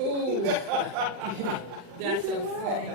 Ooh. That's a fact.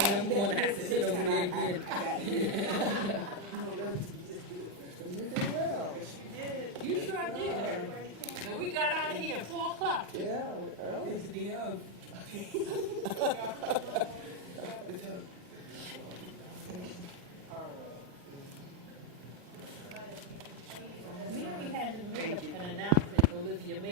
I'm going to have to sit over there again. You sure did. And we got out of here at 4 o'clock. Yeah, early.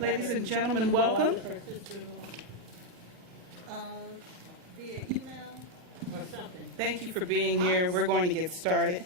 Ladies and gentlemen, welcome. Via email. Or something. Thank you for being here. We're going to get started.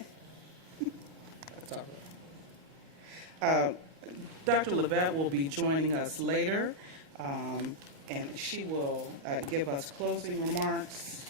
Dr. Levette will be joining us later, and she will give us closing remarks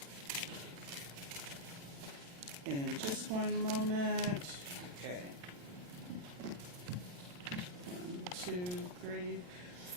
in just one moment. Okay. 1, 2, 3,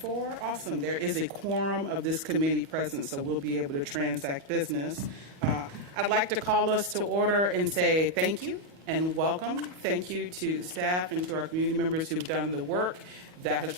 4. Awesome. There is a quorum of this committee present, so we'll be able to transact business. I'd like to call us to order and say thank you and welcome. Thank you to staff and to our community members who've done the work that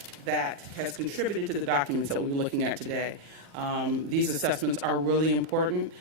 has contributed to the documents that we're looking at today. These assessments are really important,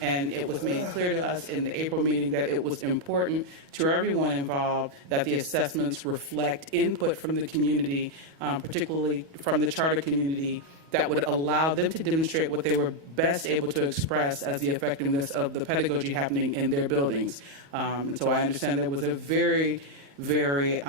and it was made clear to us in the April meeting that it was important to everyone involved that the assessments reflect input from the community, particularly from the charter community, that would allow them to demonstrate what they were best able to express as the effectiveness of the pedagogy happening in their buildings. So I understand there was a very, very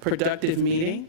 productive meeting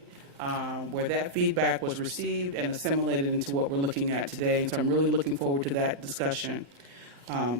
where that feedback was received and assimilated into what we're looking at today. So I'm really looking forward to that discussion.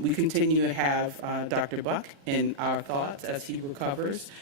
We continue to have Dr. Buck in our thoughts as he recovers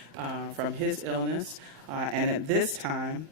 from his illness. And at this time,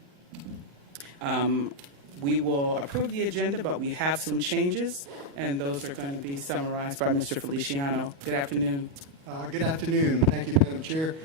we will approve the agenda, but we have some changes, and those are going to be summarized by Mr. Feliciano. Good afternoon. Good afternoon. Thank you, Madam Chair.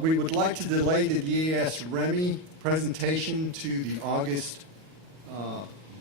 We would like to delay the DAS REMI presentation to the August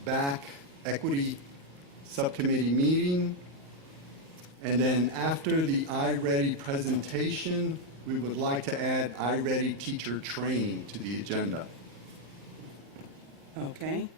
back equity subcommittee meeting. And then after the iReady presentation, we would like to add iReady teacher training to the agenda. Okay.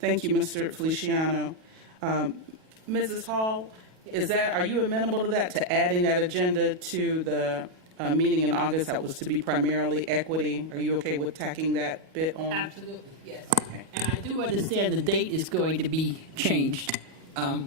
Thank you, Mr. Feliciano. Mrs. Hall, are you amenable to that, to adding that agenda to the meeting in August that was to be primarily equity? Are you okay with tacking that bit on? Absolutely, yes. Okay. And I do understand the date is going to be changed. Okay.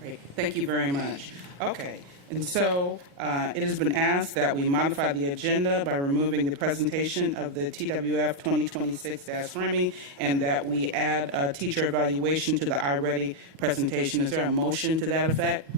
Great. Thank you very much. Okay. And so it has been asked that we modify the agenda by removing the presentation of the TWF 2026-REMI and that we add a teacher evaluation to the iReady presentation. Is there a motion to that effect?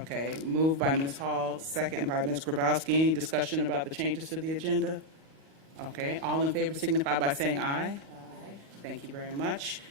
Okay. Moved by Ms. Hall, second by Ms. Grabowski. Any discussion about the changes to the agenda? Okay. All in favor signify by saying aye. Aye. Thank you very much.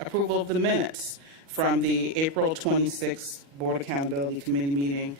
Approval of the minutes from the April 26th Board Accountability Committee meeting.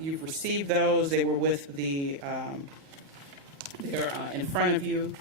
You've received those. They were with they're in front of you.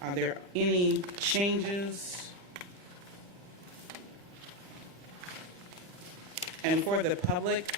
Are there any changes? And for the public,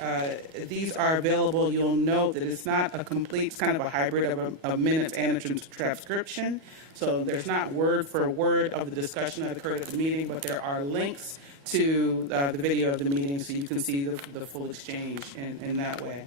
these are available. You'll note that it's not a complete, it's kind of a hybrid of minutes and a transcription. So there's not word for word of the discussion that occurred at the meeting, but there are links to the video of the meeting so you can see the full exchange in that way.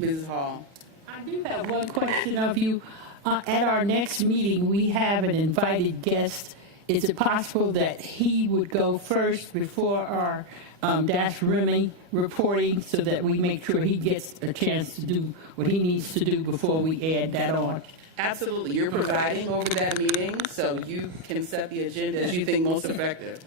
Mrs. Hall. I do have one question of you. At our next meeting, we have an invited guest. Is it possible that he would go first before our REMI reporting so that we make sure he gets a chance to do what he needs to do before we add that on? Absolutely. You're providing over that meeting, so you can set the agenda as you think most effective.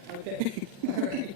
Okay. All right.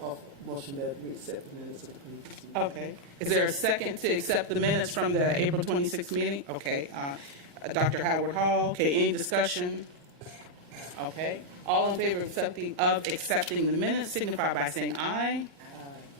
I'll motion that we accept the minutes of the previous meeting. Okay. Is there a second to accept the minutes from the April 26th meeting? Okay. Dr. Howard Hall. Okay. Any discussion? Okay. All in favor of accepting the minutes signify by saying aye.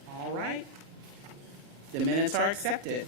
All right. The minutes are accepted.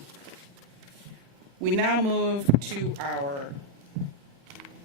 We now move to our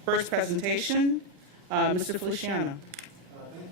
first presentation. Mr. Feliciano.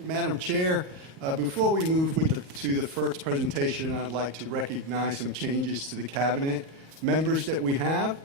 Madam Chair, Before we move to the first presentation, I'd like to recognize some changes to the cabinet members that we have.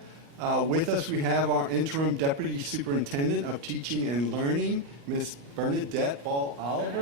With us, we have our interim Deputy Superintendent of Teaching and Learning, Ms. Bernadette Ball-Oliver.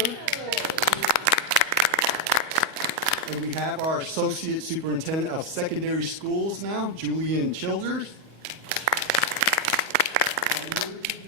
And we have our Associate Superintendent of Secondary Schools now, Julian Childers.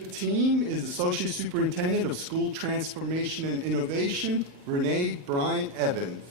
The team is Associate Superintendent of School Transformation and Innovation, Renee Bryan Evans.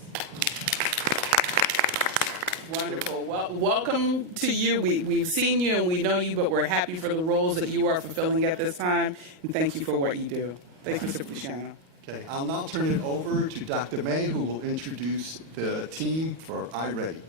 Wonderful. Well, welcome to you. We've seen you and we know you, but we're happy for the roles that you are fulfilling at this time, and thank you for what you do. Thank you, Mr. Luciano. Okay, I'll now turn it over to Dr. May, who will introduce the team for iReady.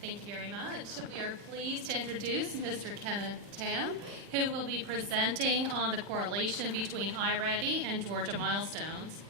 Thank you very much. We are pleased to introduce Mr. Kenneth Tam, who will be presenting on the correlation between iReady and Georgia milestones.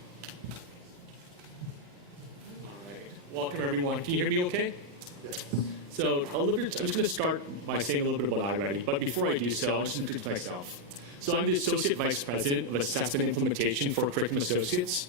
All right. Welcome, everyone. Can you hear me okay? Yes. So I'm just going to start by saying a little bit about iReady, but before I do so, I'll just introduce myself. So I'm the Associate Vice President of Assessment and Implementation for Curriculum Associates.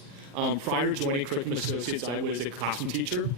Prior to joining Curriculum Associates, I was a classroom teacher,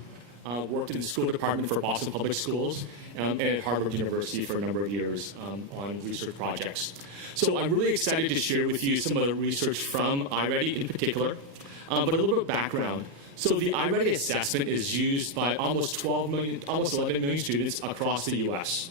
worked in the school department for Boston Public Schools, and at Harvard University for a number of years on research projects. So I'm really excited to share with you some of the research from iReady in particular, but a little bit of background. So the iReady assessment is used by almost 11 million students across the U.S.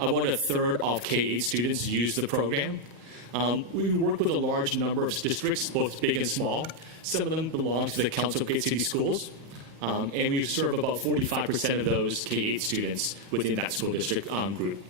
About a third of K-8 students use the program. We work with a large number of districts, both big and small. Some of them belong to the Council of Great City Schools, and we serve about 45% of those K-8 students within that school district group.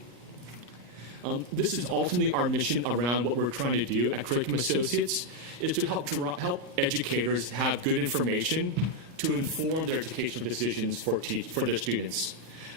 This is ultimately our mission around what we're trying to do at Curriculum Associates, is to help educators have good information to inform their educational decisions for their students.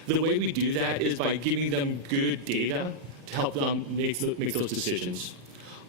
The way we do that is by giving them good data to help them make those decisions.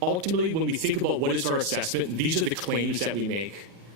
Ultimately, when we think about what is our assessment, these are the claims that we make,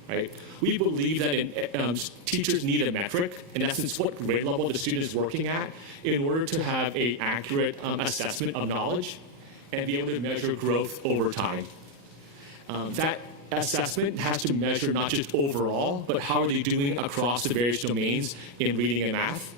right? We believe that teachers need a metric, in essence, what grade level the student is working at, in order to have an accurate assessment of knowledge and be able to measure growth over time. That assessment has to measure not just overall, but how are they doing across the various domains in reading and math.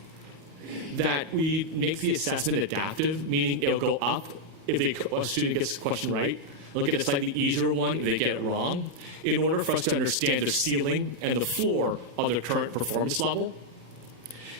That we make the assessment adaptive, meaning it'll go up if a student gets the question right. They'll get a slightly easier one if they get it wrong, in order for us to understand the ceiling and the floor of their current performance level.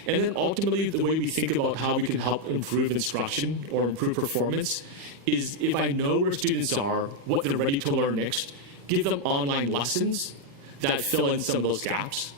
And then ultimately, the way we think about how we can help improve instruction or improve performance is if I know where students are, what they're ready to learn next, give them online lessons that fill in some of those gaps,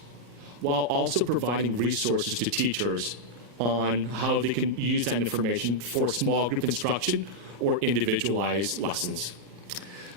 while also providing resources to teachers on how they can use that information for small group instruction or individualized lessons.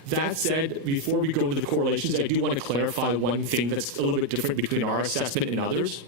That said, before we go into the correlations, I do want to clarify one thing that's a little bit different between our assessment and others,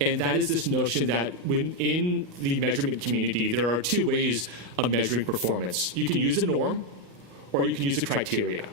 and that is this notion that in the measurement community, there are two ways of measuring performance. You can use a norm, or you can use a criteria.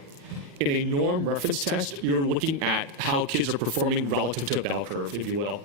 In a norm reference test, you're looking at how kids are performing relative to a bell curve, if you will.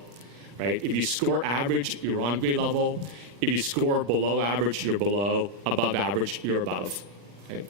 Right? If you score average, you're on grade level. If you score below average, you're below. Above average, you're above. Okay?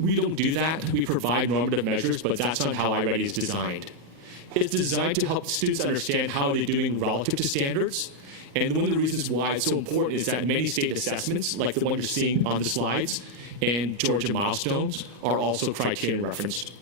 We don't do that. We provide normative measures, but that's not how iReady is designed. It's designed to help students understand how they're doing relative to standards. And one of the reasons why it's so important is that many state assessments, like the one you're seeing on the slides, and Georgia milestones are also criterion referenced.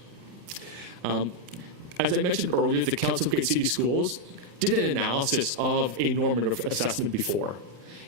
As I mentioned earlier, the Council of Great City Schools did an analysis of a normative assessment before.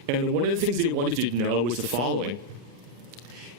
And one of the things they wanted to know was the following.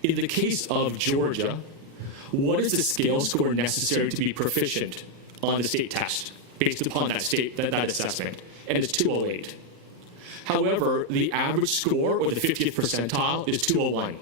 In the case of Georgia, what is the scale score necessary to be proficient on the state test based upon that assessment? And it's 208. However, the average score, or the 50th percentile, is 201.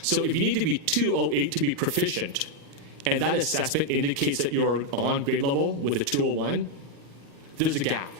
So if you need to be 208 to be proficient, and that assessment indicates that you're on grade level with a 201, there's a gap,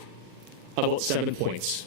about 7 points.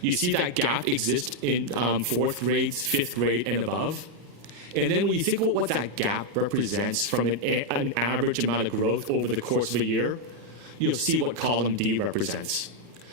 You see that gap exist in fourth grade, fifth grade, and above. And then when you think about what that gap represents from an average amount of growth over the course of a year, you'll see what column D represents.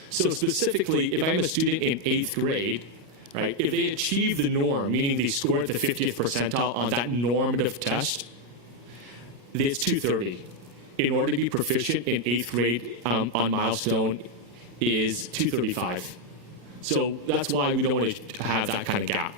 So specifically, if I'm a student in 8th grade, right, if they achieve the norm, meaning they score at the 50th percentile on that normative test, it's 230. in order to be proficient in 8th grade on milestone is 235. So that's why we don't want to have that kind of gap.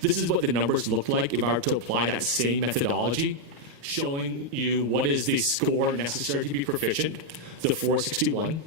This is what the numbers look like if I were to apply that same methodology, showing you what is the score necessary to be proficient, the 461,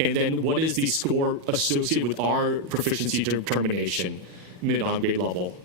and then what is the score associated with our proficiency determination, mid-on grade level.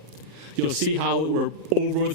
You'll see how we're over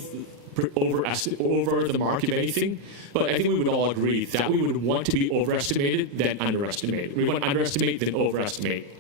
the mark, if anything, but I think we would all agree that we would want to be overestimated than underestimated. We want to underestimate than overestimate.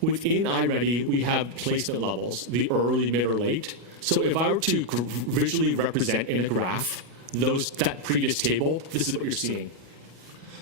Within iReady, we have placement levels, the early, mid, or late. So if I were to visually represent in a graph that previous table, this is what you're seeing.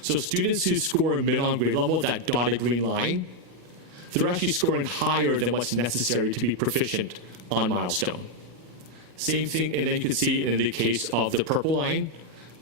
So students who score a mid-on grade level, that dotted green line, they're actually scoring higher than what's necessary to be proficient on milestone. Same thing, and then you can see in the case of the purple line,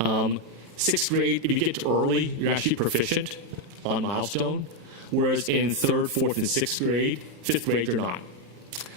6th grade, if you get to early, you're actually proficient on milestone, whereas in 3rd, 4th, and 6th grade, 5th grade, you're not.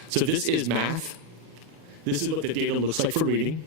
So this is math. This is what the data looks like for reading.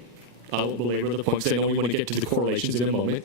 I won't belabor the points. I know we want to get to the correlations in a moment.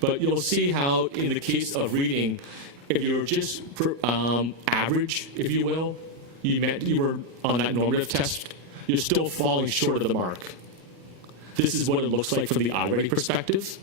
But you'll see how, in the case of reading, if you're just average, if you will, you were on that normative test, you're still falling short of the mark. This is what it looks like from the iReady perspective.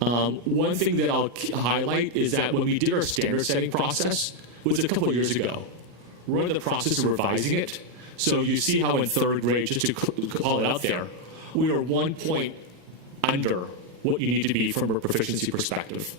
One thing that I'll highlight is that when we did our standard setting process, was a couple of years ago. We're in the process of revising it. So you see how in 3rd grade, just to call it out there, we were 1 point under what you need to be from a proficiency perspective.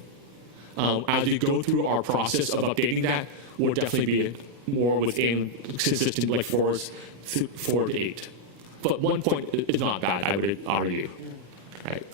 As we go through our process of updating that, we'll definitely be more within consistent, like 4 to 8. But 1 point is not bad, I would argue. Right?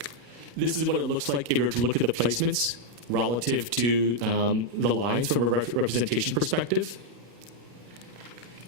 This is what it looks like if you were to look at the placements relative to the lines from a representation perspective.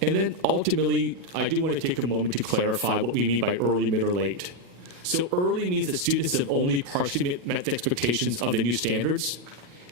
And then ultimately, I do want to take a moment to clarify what we mean by early, mid, or late. So early means that students have only partially met the expectations of the new standards,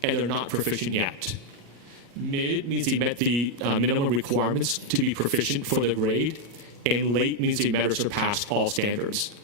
and they're not proficient yet. Mid means they met the minimum requirements to be proficient for the grade, and late means they met or surpassed all standards.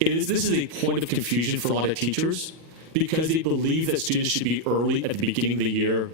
This is a point of confusion for a lot of teachers because they believe that students should be early at the beginning of the year,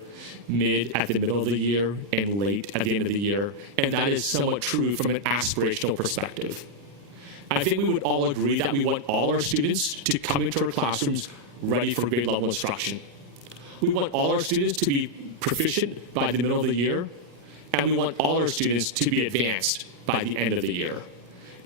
mid at the middle of the year, and late at the end of the year. And that is somewhat true from an aspirational perspective. I think we would all agree that we want all our students to come into our classrooms ready for grade level instruction. We want all our students to be proficient by the middle of the year, and we want all our students to be advanced by the end of the year.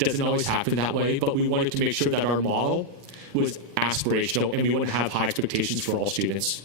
It doesn't always happen that way, but we wanted to make sure that our model was aspirational, and we want to have high expectations for all students.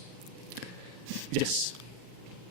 Yes?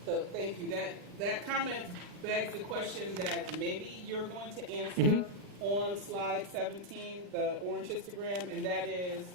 So thank you. That comment begs the question that maybe you're going to answer on slide 17, the orange histogram, and that is,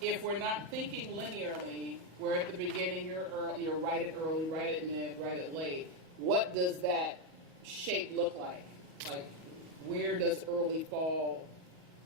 if we're not thinking linearly, we're at the beginning, you're right at early, right at mid, right at late. What does that shape look like? Like, where does early fall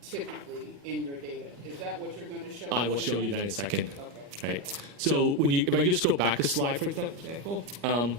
typically in your data? Is that what you're going to show? I will show you that in a second. Okay. Right. So if I just go back a slide, for example, go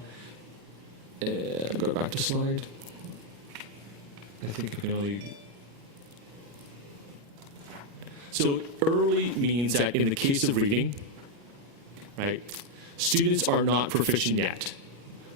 back to slide. I think I can only. So early means that in the case of reading, right, students are not proficient yet,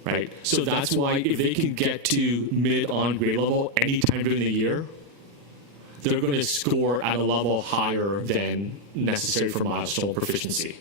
right? So that's why if they can get to mid-on grade level anytime during the year, they're going to score at a level higher than necessary for milestone proficiency,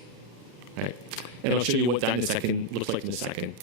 right? And I'll show you what that in a second looks like in a second.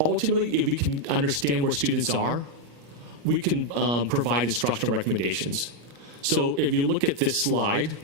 Ultimately, if we can understand where students are, we can provide instructional recommendations. So if you look at this slide,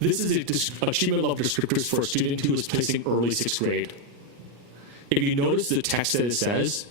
this is achievement level descriptors for a student who is placing early 6th grade. If you notice the text that it says,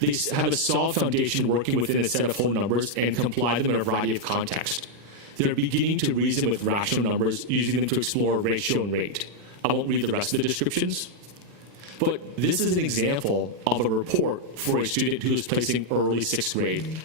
they have a solid foundation working within a set of whole numbers and comply them in a variety of contexts. They're beginning to reason with rational numbers, using them to explore ratio and rate. I won't read the rest of the descriptions. But this is an example of a report for a student who is placing early 6th grade.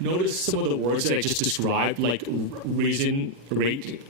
Notice some of the words that I just described, like reason, rate,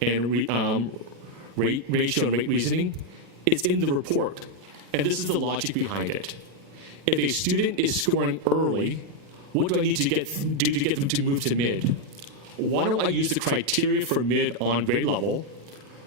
and ratio and rate reasoning. It's in the report. And this is the logic behind it. If a student is scoring early, what do I need to do to get them to move to mid? why don't I use the criteria for mid on grade level,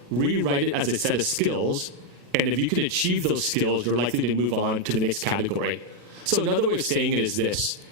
rewrite it as a set of skills, and if you can achieve those skills, you're likely to move on to the next category. So another way of saying it is this.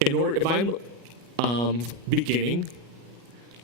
If I'm beginning,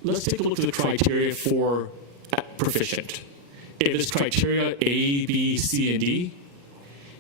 let's take a look at the criteria for proficient. If it's criteria A, B, C, and D,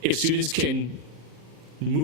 if students can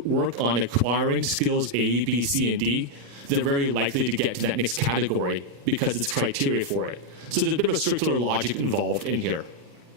work on acquiring skills A, B, C, and D, they're very likely to get to that next category because it's criteria for it. So there's a bit of a circular logic involved in here,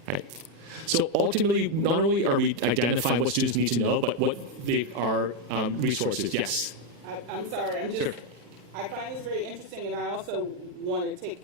right? So ultimately, not only are we identifying what students need to know, but what they are resources. Yes? I'm sorry, Sure. I find this very interesting, and I also want to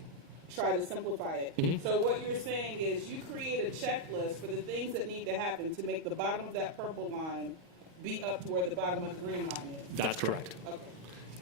try to simplify it. Mm-hmm. So what you're saying is you create a checklist for the things that need to happen to make the bottom of that purple line be up to where the bottom of the green line is. That's correct. Okay.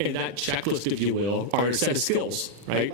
And that checklist, if you will, are a set of skills, right?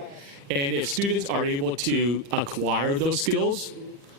And if students are able to acquire those skills,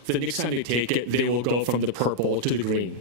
the next time they take it, they will go from the purple to the green,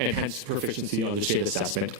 and hence proficiency on the state assessment.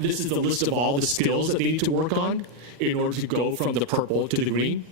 This is the list of all the skills that they need to work on in order to go from the purple to the green.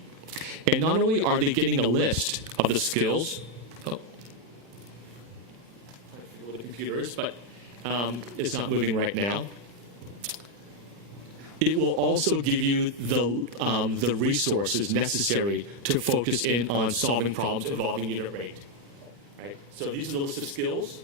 And not only are they getting a list of the skills, with the computers, but it's not moving right now. It will also give you the resources necessary to focus in on solving problems involving unit rate. Right? So these are the list of skills.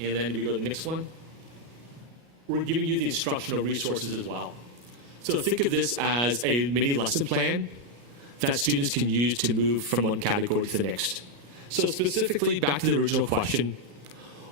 And then we go to the next one. We're giving you the instructional resources as well. So think of this as a mini lesson plan that students can use to move from one category to the next. So specifically, back to the original question,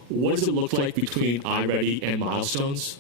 what does it look like between iReady and milestones?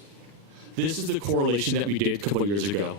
This is the correlation that we did a couple of years ago,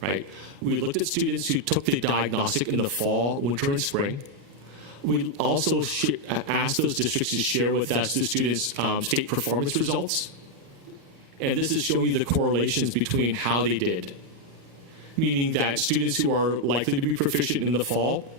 right? We looked at students who took the diagnostic in the fall, winter, and spring. We also asked those districts to share with us the students' state performance results. And this is showing you the correlations between how they did, meaning that students who are likely to be proficient in the fall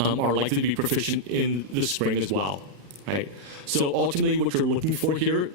are likely to be proficient in the spring as well, right? So ultimately what you're looking for here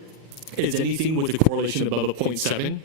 is anything with a correlation above a 0.7,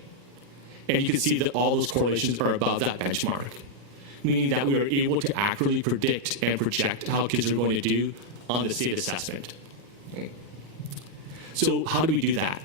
and you can see that all those correlations are above that benchmark, meaning that we are able to accurately predict and project how kids are going to do on the state assessment. So how do we do that?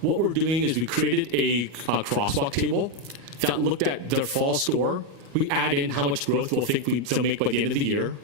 What we're doing is we created a crosswalk table that looked at their fall score. We add in how much growth we'll think they'll make by the end of the year,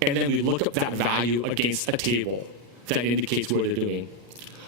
and then we look up that value against a table that indicates where they're doing.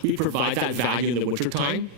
We provide that value in the wintertime,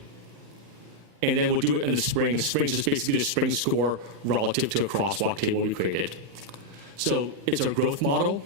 and then we'll do it in the spring. The spring is just basically the spring score relative to a crosswalk table we created. So it's our growth model,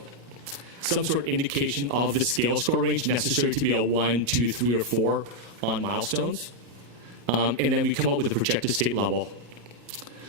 some sort of indication of the scale score range necessary to be a 1, 2, 3, or 4 on milestones. And then we come up with a projected state level.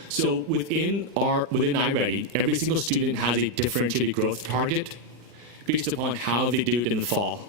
So within iReady, every single student has a differentiated growth target based upon how they do it in the fall.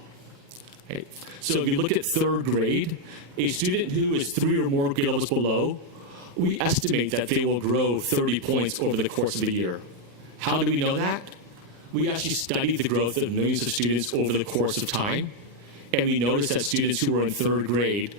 Okay. So if you look at third grade, a student who is 3 or more grade levels below, we estimate that they will grow 30 points over the course of the year. How do we know that? We actually study the growth of millions of students over the course of time, and we notice that students who are in third grade,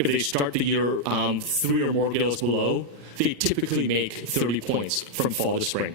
if they start the year 3 or more grade levels below, they typically make 30 points from fall to spring.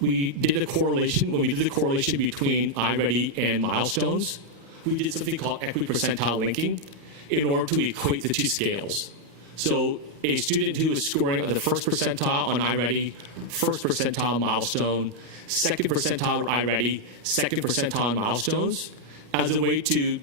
We did a correlation, when we did the correlation between iReady and milestones, we did something called equipercentile linking in order to equate the two scales. So a student who is scoring at the first percentile on iReady, first percentile milestone, second percentile iReady, second percentile milestones, as a way to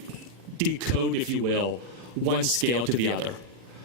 decode, if you will, one scale to the other.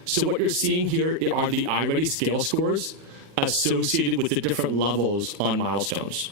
So what you're seeing here are the iReady scale scores associated with the different levels on milestones.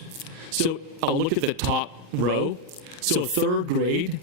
So I'll look at the top row. So third grade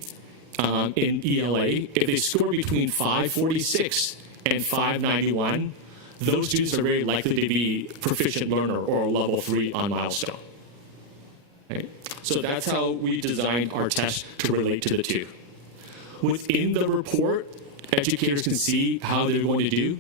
in ELA, if they score between 546 and 591, those students are very likely to be proficient learner or level 3 on milestone. Okay? So that's how we designed our test to relate to the two. Within the report, educators can see how they're going to do.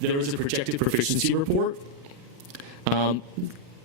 There is a projected proficiency report. And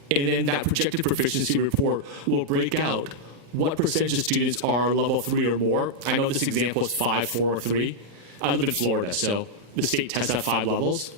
then that projected proficiency report will break out what percentage of students are level 3 or more. I know this example is 5, 4, or 3. I live in Florida, so the state tests at 5 levels.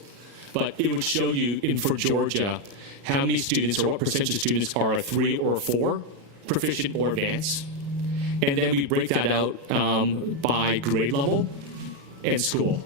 but it would show you for Georgia how many students or what percentage of students are a 3 or a 4, proficient or advanced. And then we break that out by grade level and school.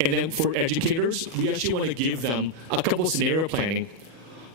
And then for educators, we actually want to give them a couple of scenario planning.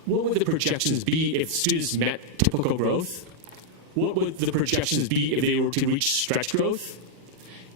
What would the projections be if students met typical growth? What would the projections be if they were to reach stretch growth?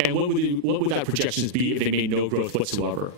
And what would that projections be if they made no growth whatsoever?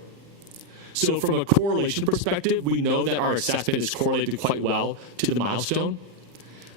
So from a correlation perspective, we know that our assessment is correlated quite well to the milestone.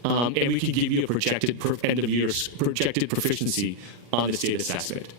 And we can give you a projected end of year projected proficiency on this data assessment.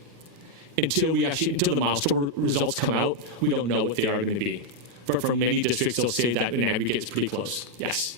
Until the milestone results come out, we don't know what they are going to be. But for many districts, they'll say that in aggregate it's pretty close. Yes.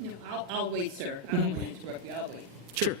No, I'll wait, sir. I don't want to interrupt you. I'll wait. Sure.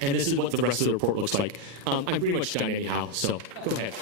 And this is what the rest of the report looks like. I'm pretty much done anyhow, so go ahead.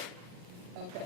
Okay.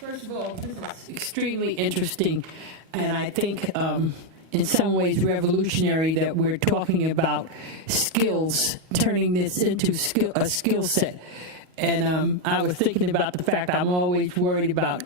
First of all, this is extremely interesting, and I think in some ways revolutionary that we're talking about skills, turning this into a skill set. And I was thinking about the fact I'm always worried about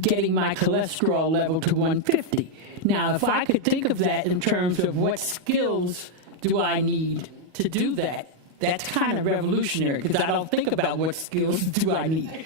getting my cholesterol level to 150. Now, if I could think of that in terms of what skills do I need to do that, that's kind of revolutionary because I don't think about what skills do I need.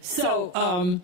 So,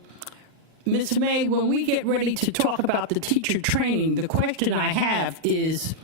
Ms. May, when we get ready to talk about the teacher training, the question I have is,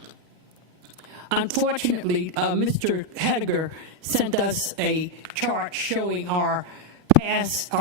unfortunately, Mr. Hediger sent us a chart showing our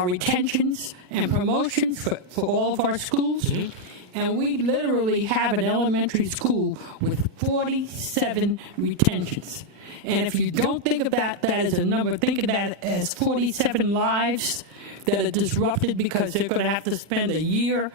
retentions and promotions for all of our schools. Mm-hmm. And we literally have an elementary school with 47 retentions. And if you don't think about that as a number, think of that as 47 lives that are disrupted because they're going to have to spend a year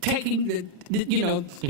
taking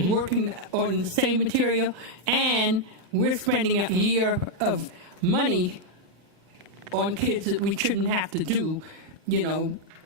working on the same material, and we're spending a year of money on kids that we shouldn't have to do,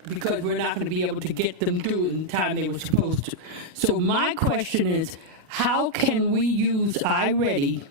because we're not going to be able to get them through in the time they were supposed to. So my question is, how can we use iReady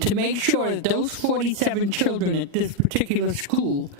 to make sure that those 47 children at this particular school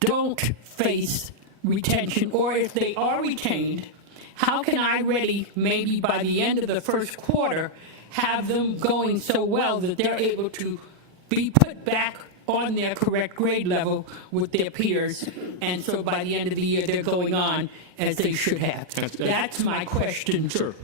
don't face retention, or if they are retained, how can iReady, maybe by the end of the first quarter, have them going so well that they're able to be put back on their correct grade level with their peers, and so by the end of the year they're going on as they should have? That's my question. Sure.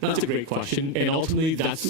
That's a great question, and ultimately that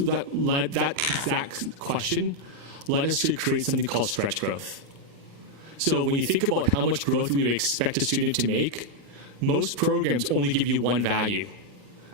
exact question led us to create something called stretch growth. So when you think about how much growth we would expect a student to make, most programs only give you one value,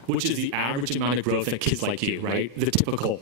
which is the average amount of growth that kids like you, right? The typical.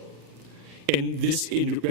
In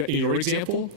your example,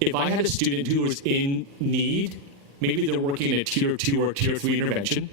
if I had a student who was in need, maybe they're working in a tier 2 or tier 3 intervention,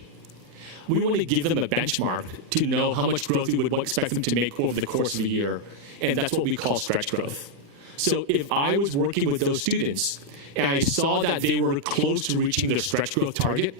we want to give them a benchmark to know how much growth we would expect them to make over the course of a year, and that's what we call stretch growth. So if I was working with those students and I saw that they were close to reaching their stretch growth target,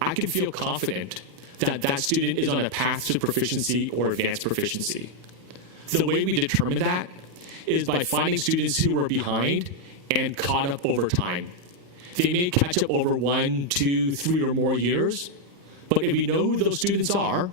I could feel confident that that student is on a path to proficiency or advanced proficiency. The way we determine that is by finding students who are behind and caught up over time. They may catch up over 1, 2, 3 or more years, but if we know who those students are,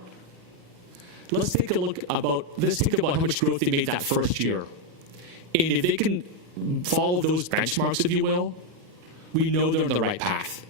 let's think about how much growth they made that first year. And if they can follow those benchmarks, if you will, we know they're on the right path.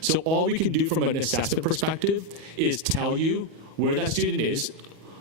So all we can do from an assessment perspective is tell you where that student is,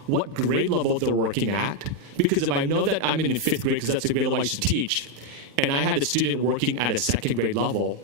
what grade level they're working at, because if I know that I'm in 5th grade, because that's the grade level I should teach, and I had a student working at a 2nd grade level,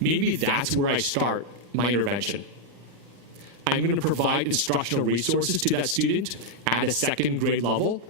maybe that's where I start my intervention. I'm going to provide instructional resources to that student at a 2nd grade level,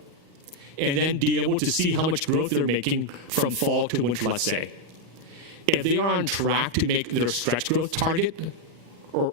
and then be able to see how much growth they're making from fall to winter, let's say. If they are on track to make their stretch growth target, or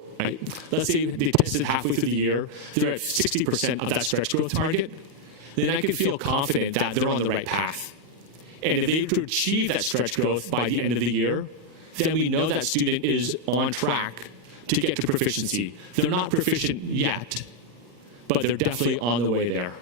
let's say they tested halfway through the year, they're at 60% of that stretch growth target, then I can feel confident that they're on the right path. And if they could achieve that stretch growth by the end of the year, then we know that student is on track to get to proficiency. They're not proficient yet, but they're definitely on the way there.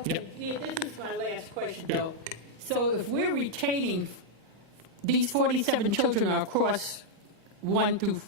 Okay, yeah, this is my last question, though. So if we're retaining, these 47 children are across 1 through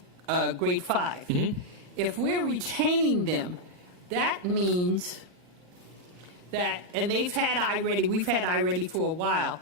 grade 5. If we're retaining them, that means that, and they've had iReady, we've had iReady for a while.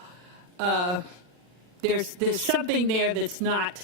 There's something there that's not,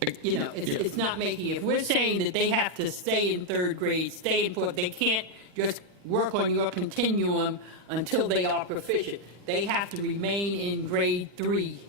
it's not making it. If we're saying that they have to stay in 3rd grade, stay in 4th, they can't just work on your continuum until they are proficient. They have to remain in grade 3.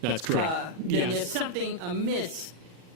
That's correct. Then Yes. there's something amiss,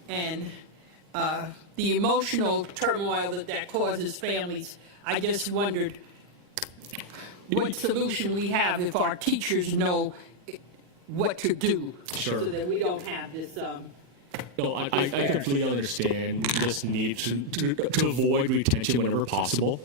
and the emotional turmoil that causes families. I just wondered what solution we have if our teachers know what to do, Sure. so that we don't have this. No, I completely understand this need to avoid retention whenever possible,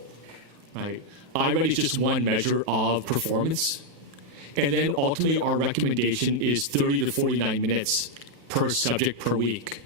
right? iReady is just one measure of performance, and then ultimately our recommendation is 30 to 49 minutes per subject per week.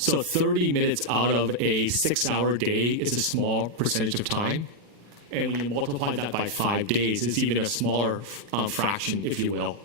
So 30 minutes out of a 6-hour day is a small percentage of time, and when you multiply that by 5 days, it's even a smaller fraction, if you will.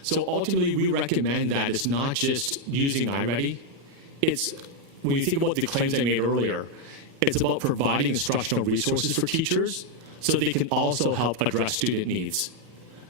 So ultimately, we recommend that it's not just using iReady. It's, when you think about the claims I made earlier, it's about providing instructional resources for teachers so they can also help address student needs.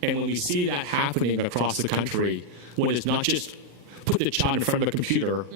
And when we see that happening across the country, when it's not just put the child in front of a computer,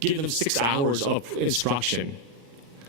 give them 6 hours of instruction,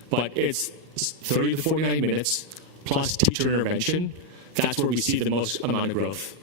but it's 30 to 49 minutes plus teacher intervention, that's where we see the most amount of growth.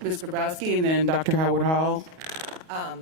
Ms. Grabowski, and then Dr. Howard Hall.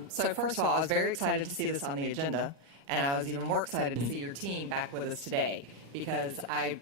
So first of all, I was very excited to see this on the agenda, and I was even more excited to see your team back with us today, because I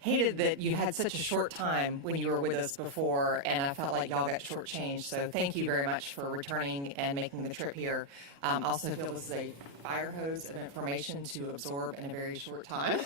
hated that you had such a short time when you were with us before, and I felt like y'all got shortchanged. So thank you very much for returning and making the trip here. Also feel this is a fire hose of information to absorb in a very short time.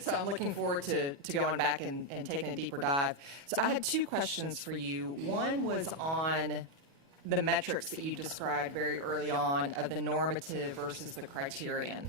So I'm looking forward to going back and taking a deeper dive. So I had 2 questions for you. One was on the metrics that you described very early on of the normative versus the criterion.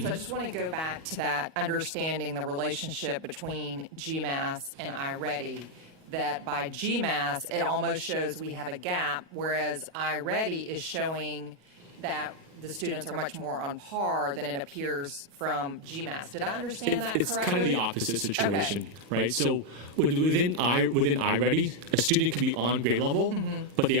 So I just want to go back to that, understanding the relationship between GMAS and iReady, that by GMAS, it almost shows we have a gap, whereas iReady is showing that the students are much more on par than it appears from GMAS. Did I understand that correctly? It's kind of the opposite situation, right? So within iReady, a student can be on grade level, but they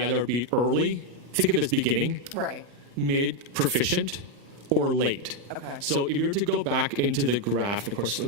either be early, think of it as beginning, Right. mid, proficient, or late. Okay. So if you were to go back into the graph, of course,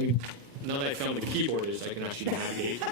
now that I found the keyboard is, I can actually navigate.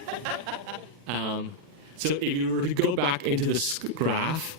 So if you were to go back into this graph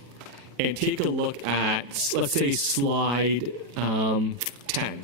and take a look at, let's say, slide 10.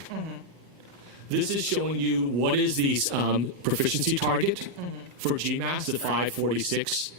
This is showing you what is the proficiency target for GMAS, the 546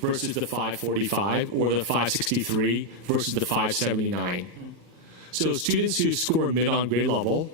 versus the 545, or the 563 versus the 579. So students who score mid on grade level,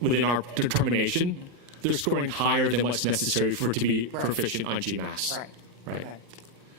within our determination, they're scoring higher than what's necessary for it to be proficient on GMAS. Right. Right. Okay.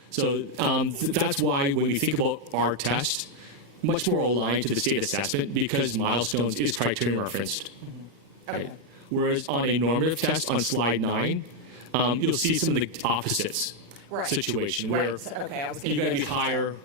So that's why when we think about our test, much more aligned to the state assessment, because milestones is criterion referenced. Right? Whereas on a normative test on slide 9, you'll see some of the opposites Right. situation, Right. where So, okay, I was you're going to be higher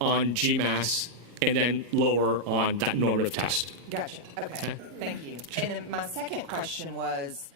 on GMAS and then lower on that normative test. Gotcha. Okay. Thank you. And then my second question was,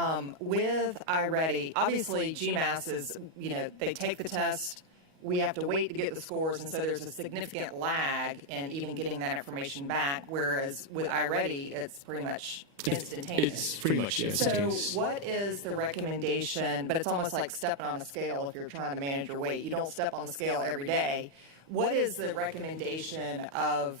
with iReady, obviously GMAS is, they take the test, we have to wait to get the scores, and so there's a significant lag in even getting that information back, whereas with iReady, it's pretty much instantaneous. It's pretty much So instantaneous. what is the recommendation, but it's almost like stepping on a scale if you're trying to manage your weight. You don't step on the scale every day. What is the recommendation of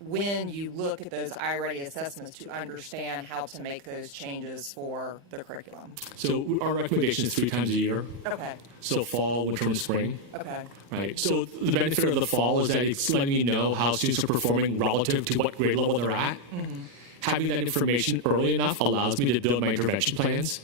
when you look at those iReady assessments to understand how to make those changes for the curriculum? So our recommendation is 3 times a year. Okay, So fall, winter, and spring. okay, Right. So the benefit of the fall is that it's letting you know how students are performing relative to what grade level they're at. Having that information early enough allows me to build my intervention plans.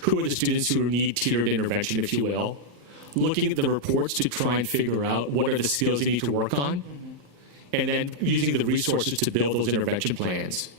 Who are the students who need tiered intervention, if you will? Looking at the reports to try and figure out what are the skills they need to work on, and then using the resources to build those intervention plans.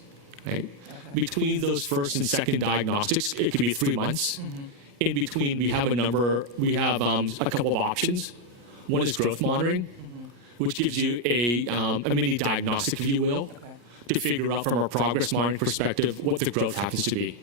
Right? Between those first and second diagnostics, it could be 3 months. In between, we have a couple of options. One is growth monitoring, which gives you a mini diagnostic, if you will, to figure out from a progress monitoring perspective what the growth happens to be.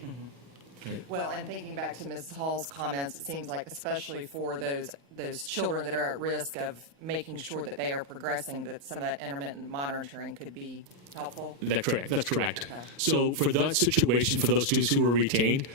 Well, and thinking back to Ms. Hall's comments, it seems like especially for those children that are at risk of making sure that they are progressing, that some of that intermittent monitoring could be helpful. That's correct. That's correct. Okay. So for that situation, for those students who were retained,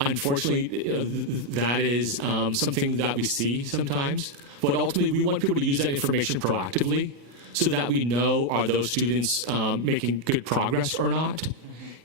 unfortunately, that is something that we see sometimes. But ultimately, we want people to use that information proactively so that we know, are those students making good progress or not?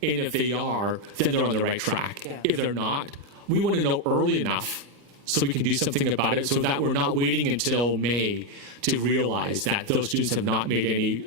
And if they are, then they're on the right track. Yeah. If they're not, we want to know early enough so we can do something about it, so that we're not waiting until May to realize that those students have not made any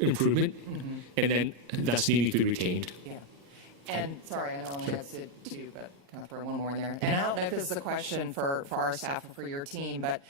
improvement, and then that's needing to be retained. Yeah. And sorry, I only have two, but kind of throw one more in there. And I don't know if this is a question for our staff or for your team, but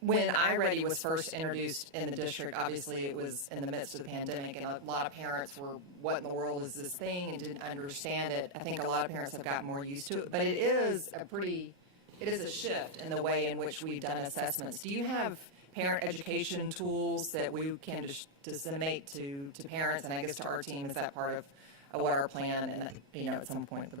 when iReady was first introduced in the district, obviously it was in the midst of the pandemic, and a lot of parents were, what in the world is this thing, and didn't understand it. I think a lot of parents have gotten more used to it, but it is a shift in the way in which we've done assessments. Do you have parent education tools that we can disseminate to parents, and I guess to our team? Is that part of what our plan, and at some point would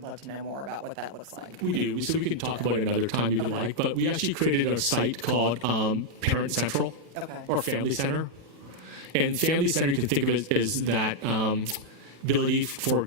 love to know more about what that looks like. We do, so we can talk about it another time if you like, but we actually created a site called Parent Central, or Family Center. And Family Center, you can think of it as that ability for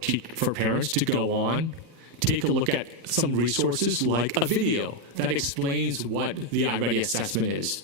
parents to go on, take a look at some resources like a video that explains what the iReady assessment is.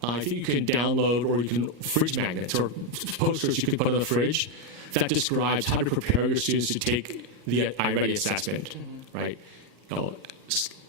I think you can download, or you can fridge magnets or posters you can put on the fridge that describes how to prepare your students to take the iReady assessment, right?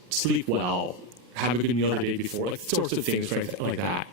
Sleep well, have a good meal the day before, like sorts of things right, like that.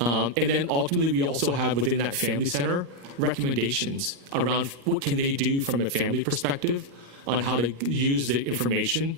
And then ultimately, we also have within that Family Center recommendations around what can they do from a family perspective on how to use the information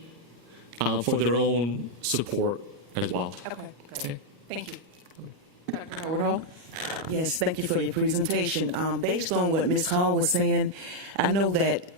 for their own support as well. Okay, great. Okay. Thank you. Dr. Howard-Hall? Yes, thank you for your presentation. Based on what Ms. Hall was saying, I know that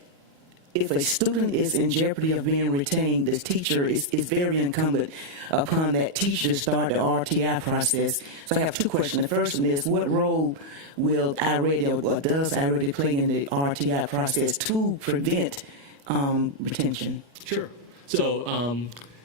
if a student is in jeopardy of being retained, the teacher is very incumbent upon that teacher to start the RTI process. So I have two questions. The first one is, what role will iReady, or does iReady play in the RTI process to prevent retention? Sure. So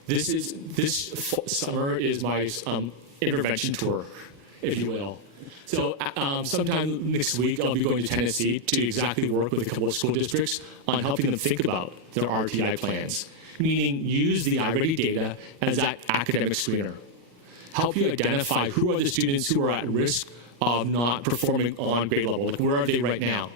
this summer is my intervention tour, if you will. So sometime next week, I'll be going to Tennessee to exactly work with a couple of school districts on helping them think about their RTI plans, meaning use the iReady data as that academic screener. Help you identify who are the students who are at risk of not performing on grade level, like where are they right now?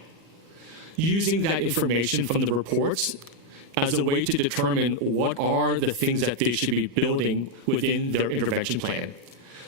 Using that information from the reports as a way to determine what are the things that they should be building within their intervention plan.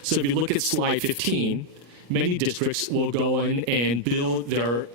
So if you look at slide 15, many districts will go in and build their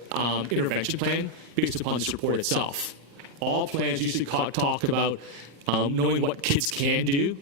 intervention plan based upon this report itself. All plans usually talk about knowing what kids can do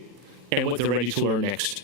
and what they're ready to learn next.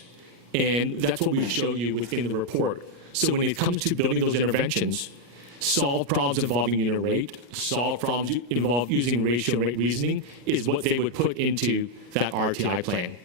And that's what we show you within the report. So when it comes to building those interventions, solve problems involving unit rate, solve problems involve using ratio rate reasoning is what they would put into that RTI plan.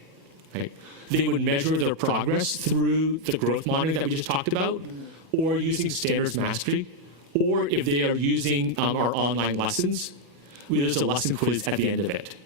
Right? They would measure their progress through the growth monitoring that we just talked about, or using standards mastery, or if they are using our online lessons, there's a lesson quiz at the end of it.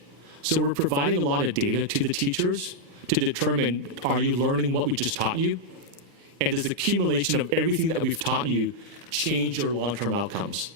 So we're providing a lot of data to the teachers to determine, are you learning what we just taught you? And does the accumulation of everything that we've taught you change your long-term outcomes?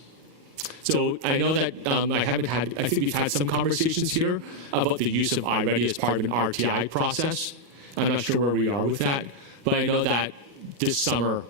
So I know that I think we've had some conversations here about the use of iReady as part of an RTI process. I'm not sure where we are with that, but I know that this summer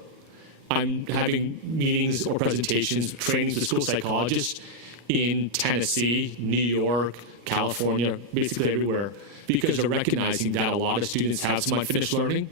I'm having meetings or presentations, trainings with school psychologists in Tennessee, New York, California, basically everywhere, because they're recognizing that a lot of students have some unfinished learning,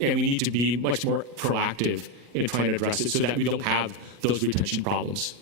and we need to be much more proactive in trying to address it so that we don't have those retention problems.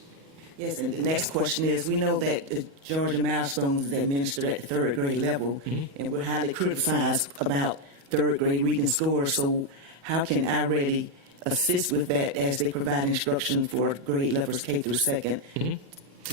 Yes, and the next question is, we know that the Georgia milestones is administered at the third grade level, and we're highly criticized about third grade reading scores. So how can iReady assist with that as they provide instruction for grade levels K through second?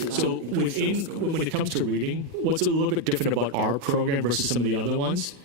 So when it comes to reading, what's a little bit different about our program versus some of the other ones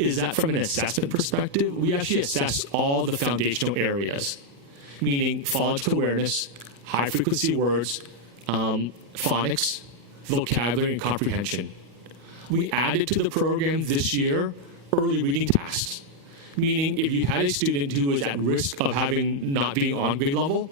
is that from an assessment perspective, we actually assess all the foundational areas, meaning phonological awareness, high-frequency words, phonics, vocabulary, and comprehension. We added to the program this year early reading tasks, meaning if you had a student who was at risk of not being on grade level,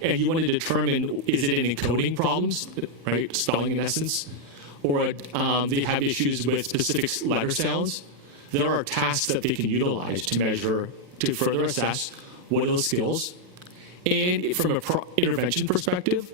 and you wanted to determine, is it an encoding problems, right, spelling in essence, or they have issues with specific letter sounds, there are tasks that they can utilize to measure, to further assess what are those skills. And from an intervention perspective,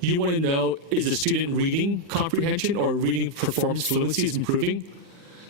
you want to know, is the student reading comprehension or reading performance fluency is improving?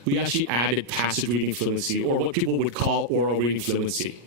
We actually added passive reading fluency, or what people would call oral reading fluency,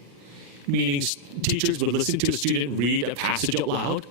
meaning teachers would listen to a student read a passage out loud,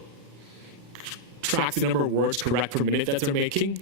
track the number of words correct per minute that they're making,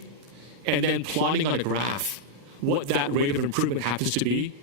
and then plotting on a graph what that rate of improvement happens to be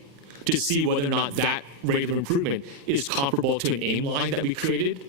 to see whether or not that rate of improvement is comparable to an aim line that we created,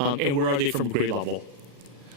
and where are they from grade level.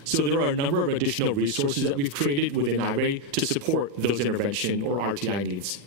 So there are a number of additional resources that we've created within iReady to support those intervention or RTI needs.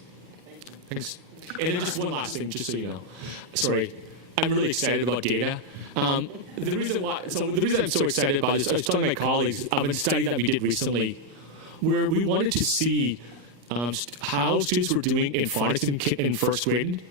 Thanks. And then just one last thing, just so you know. Sorry, I'm really excited about data. The reason I'm so excited about this, I was telling my colleagues of a study that we did recently where we wanted to see how students were doing in phonics in first grade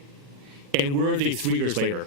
and where are they 3 years later.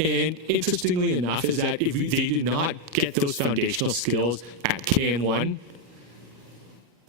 And interestingly enough is that if they do not get those foundational skills at KN1,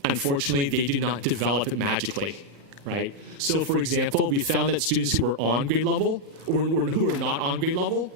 unfortunately they do not develop it magically, right? So for example, we found that students who were on grade level or who were not on grade level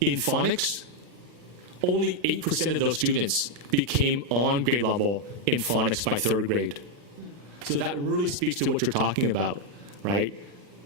in phonics, only 8% of those students became on grade level in phonics by 3rd grade. So that really speaks to what you're talking about, right?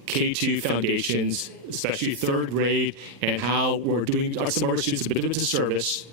K2 foundations, especially 3rd grade, and how we're doing some of our students a bit of a disservice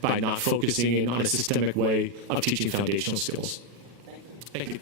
by not focusing in on a systemic way of teaching foundational skills. Thank you.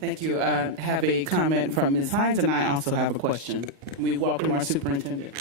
Thank you. I have a comment from Ms. Hines, and I also have a question. We welcome our superintendent.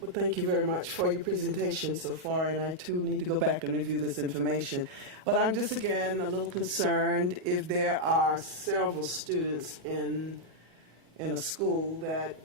Well, thank you very much for your presentation so far, and I too need to go back and review this information. But I'm just again a little concerned if there are several students in a school that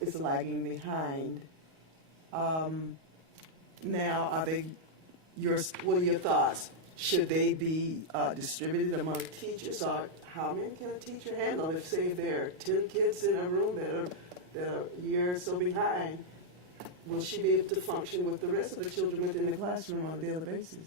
is lagging behind. Now, what are your thoughts? Should they be distributed among teachers, or how many can a teacher handle? If, say, there are 10 kids in a room that are a year or so behind, will she be able to function with the rest of the children within the classroom on a daily basis?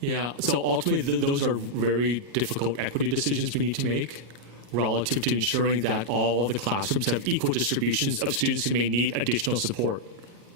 Yeah, so ultimately those are very difficult equity decisions we need to make relative to ensuring that all of the classrooms have equal distributions of students who may need additional support,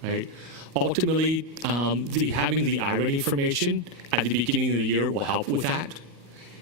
right? Ultimately, having the iReady information at the beginning of the year will help with that.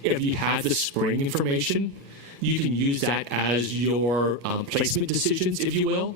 If you have the spring information, you can use that as your placement decisions, if you will.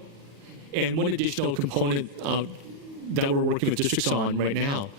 And one additional component that we're working with districts on right now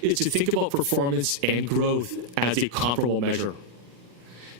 is to think about performance and growth as a comparable measure.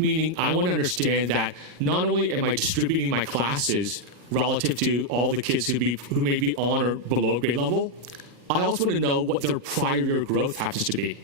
Meaning, I want to understand that not only am I distributing my classes relative to all the kids who may be on or below grade level, I also want to know what their prior year growth happens to be.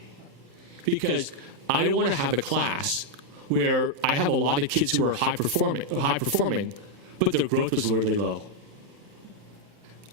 Because I don't want to have a class where I have a lot of kids who are high performing, but their growth is really low.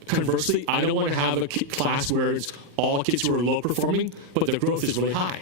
Conversely, I don't want to have a class where it's all kids who are low performing, but their growth is really high,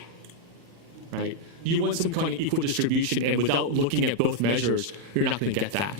right? You want some kind of equal distribution, and without looking at both measures, you're not going to get that.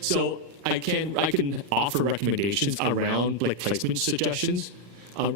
So I can offer recommendations around like placement suggestions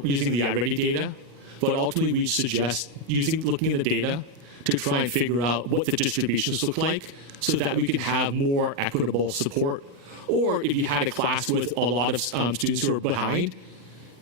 using the iReady data, but ultimately we suggest looking at the data to try and figure out what the distributions look like so that we can have more equitable support. Or if you had a class with a lot of students who are behind,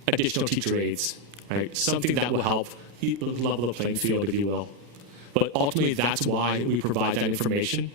additional teacher aides, right? Something that will help level the playing field, if you will. But ultimately, that's why we provide that information.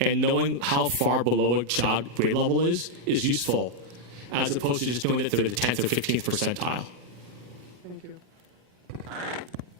And knowing how far below a child grade level is useful, as opposed to just knowing that they're the 10th or 15th percentile. Thank you.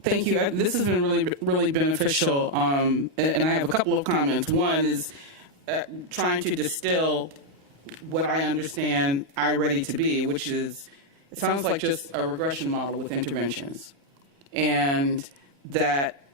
Thank you. This has been really, really beneficial. And I have a couple of comments. One is trying to distill what I understand iReady to be, which is, it sounds like just a regression model with interventions. And that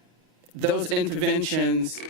those interventions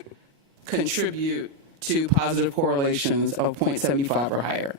contribute to positive correlations of 0.75 or higher.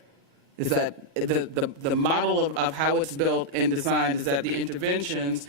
Is that the model of how it's built and designed is that the interventions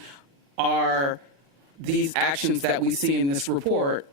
are these actions that we see in this report.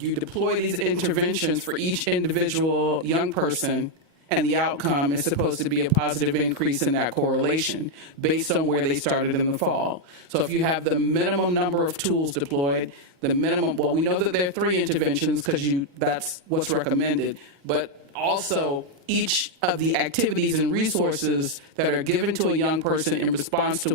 You deploy these interventions for each individual young person, and the outcome is supposed to be a positive increase in that correlation based on where they started in the fall. So if you have the minimum number of tools deployed, the minimum, well, we know that there are 3 interventions because that's what's recommended, but also each of the activities and resources that are given to a young person in response to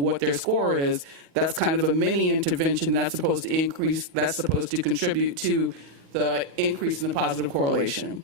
what their score is, that's kind of a mini intervention that's supposed to increase, that's supposed to contribute to the increase in the positive correlation.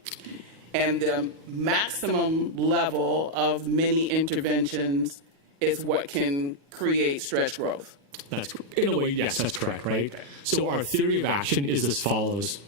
And the maximum level of mini interventions is what can create stretch growth. That's, in a way, yes, that's correct, right? So our theory of action is as follows.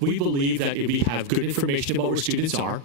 We believe that if we have good information about where students are,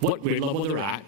what grade level they're at,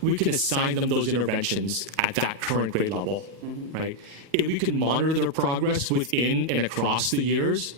we can assign them those interventions at that current grade level, right? If we can monitor their progress within and across the years,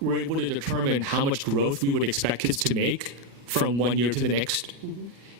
we're able to determine how much growth we would expect kids to make from one year to the next.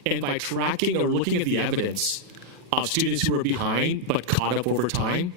And by tracking or looking at the evidence of students who are behind but caught up over time,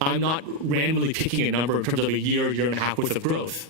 I'm not randomly picking a number in terms of a year and a half worth of growth.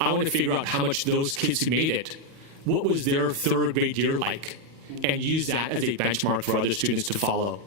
I want to figure out how much those kids who made it, what was their 3rd grade year like, and use that as a benchmark for other students to follow.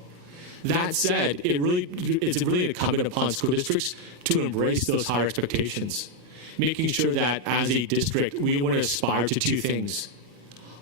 That said, it's really incumbent upon school districts to embrace those higher expectations, making sure that as a district, we want to aspire to 2 things.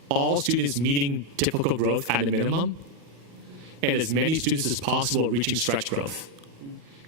All students meeting typical growth at a minimum, and as many students as possible reaching stretch growth.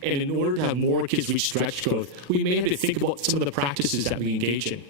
And in order to have more kids reach stretch growth, we may have to think about some of the practices that we engage in,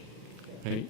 right?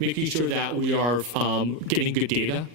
Making sure that we are getting good data,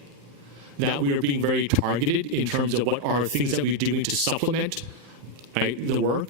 that we are being very targeted in terms of what are things that we're doing to supplement, right, the work.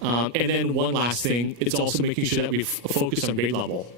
And then one last thing, it's also making sure that we focus on grade level,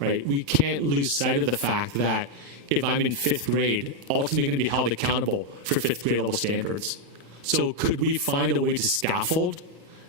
right? We can't lose sight of the fact that if I'm in 5th grade, ultimately going to be held accountable for 5th grade level standards. So could we find a way to scaffold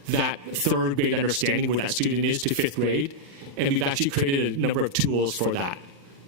that 3rd grade understanding where that student is to 5th grade? And we've actually created a number of tools for that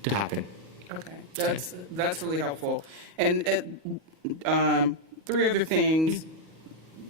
to happen. Okay, that's really helpful. And 3 other things.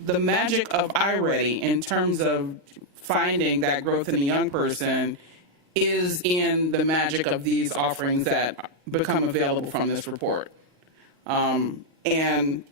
The magic of iReady in terms of finding that growth in a young person is in the magic of these offerings that become available from this report. And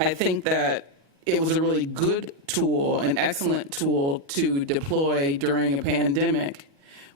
I think that it was a really good tool, an excellent tool to deploy during a pandemic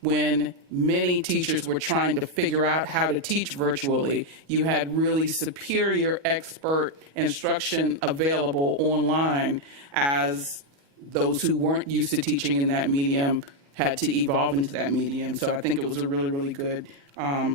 when many teachers were trying to figure out how to teach virtually. You had really superior expert instruction available online as those who weren't used to teaching in that medium had to evolve into that medium. So I think it was a really, really good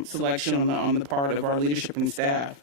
selection on the part of our leadership and staff.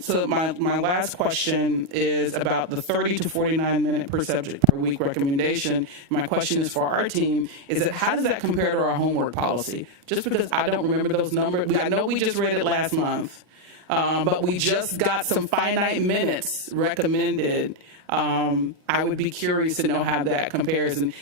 So my last question is about the 30 to 49 minute per subject per week recommendation. My question is for our team, is that how does that compare to our homework policy? Just because I don't remember those numbers, I know we just read it last month, but we just got some finite minutes recommended. I would be curious to know how that compares, and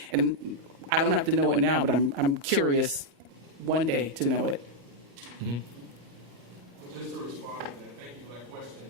I don't have to know it now, but I'm curious one day to know it. Mm-hmm. Just to respond to that, thank you for that question.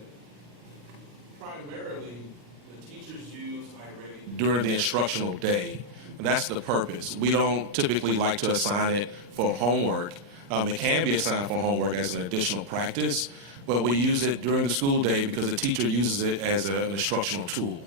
Primarily, the teachers use iReady during the instructional day. And that's the purpose. We don't typically like to assign it for homework. It can be assigned for homework as an additional practice, but we use it during the school day because the teacher uses it as an instructional tool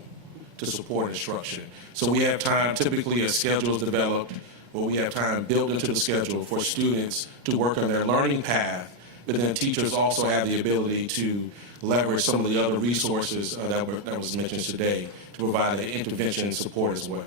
to support instruction. So we have time, typically a schedule is developed, where we have time built into the schedule for students to work on their learning path, but then teachers also have the ability to leverage some of the other resources that was mentioned today to provide an intervention and support as well.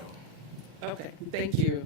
Okay, thank you.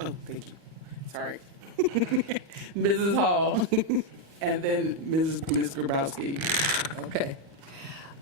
Oh, thank you. Sorry. Mrs. Hall, and then Ms. Grabowski. Okay.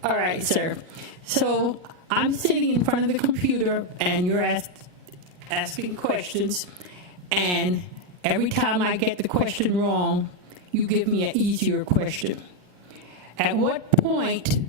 All right, sir. So I'm sitting in front of the computer, and you're asking questions, and every time I get the question wrong, you give me an easier question. At what point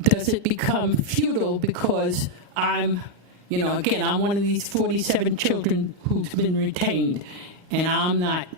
does it become futile because I'm You know, again, I'm one of these 47 children who's been retained, and I'm not.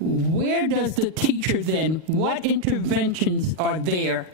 Where does the teacher then, what interventions are there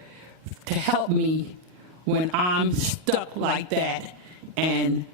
to help me when I'm stuck like that and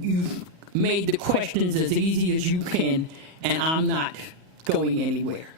you've made the questions as easy as you can and I'm not going anywhere?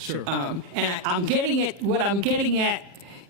Sure. And I'm getting at, what I'm getting at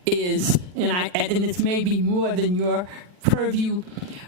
is, and it's maybe more than your purview,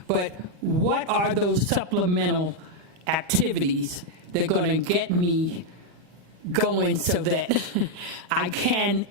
but what are those supplemental activities that are going to get me going so that I can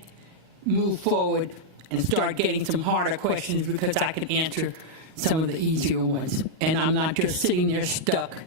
move forward and start getting some harder questions because I can answer some of the easier ones. And I'm not just sitting there stuck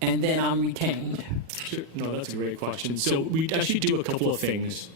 and then I'm retained. Sure. No, that's a great question. So we actually do a couple of things.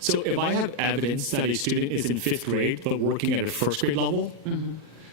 So if I have evidence that a student is in 5th grade but working at a 1st grade level,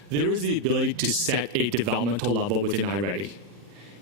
there is the ability to set a developmental level within iReady,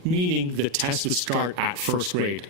meaning the test would start at 1st grade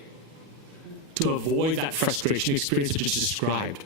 to avoid that frustration experience that you just described.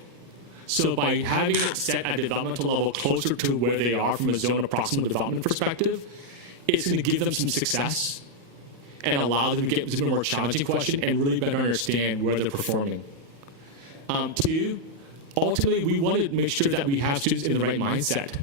So by having it set at a developmental level closer to where they are from a zone of proximal development perspective, it's going to give them some success and allow them to get into a more challenging question and really better understand where they're performing. 2, ultimately, we want to make sure that we have students in the right mindset,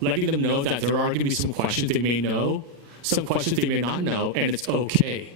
letting them know that there are going to be some questions they may know, some questions they may not know, and it's okay.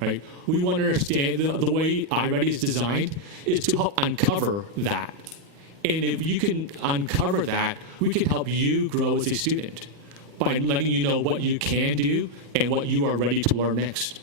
Right? We want to understand the way iReady is designed is to help uncover that. And if you can uncover that, we can help you grow as a student by letting you know what you can do and what you are ready to learn next.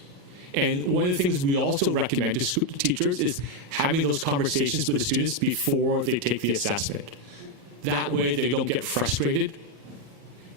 And one of the things we also recommend to teachers is having those conversations with the students before they take the assessment. That way they don't get frustrated,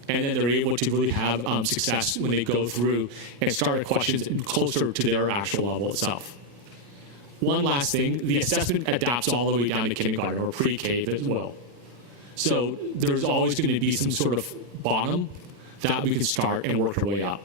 and then they're able to really have success when they go through and start questions closer to their actual level itself. One last thing, the assessment adapts all the way down to kindergarten or pre-K as well. So there's always going to be some sort of bottom that we can start and work our way up.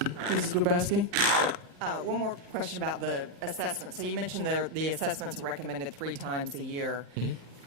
Mrs. Grabowski? One more question about the assessment. So you mentioned the assessments are recommended 3 times a year.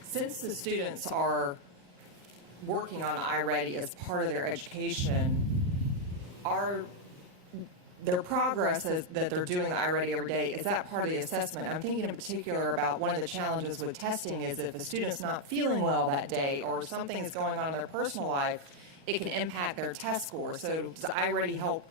Since the students are working on iReady as part of their education, their progress that they're doing iReady every day, is that part of the assessment? I'm thinking in particular about one of the challenges with testing is if a student's not feeling well that day or something's going on in their personal life, it can impact their test score. So does iReady help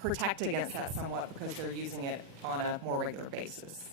protect against that somewhat because they're using it on a more regular basis?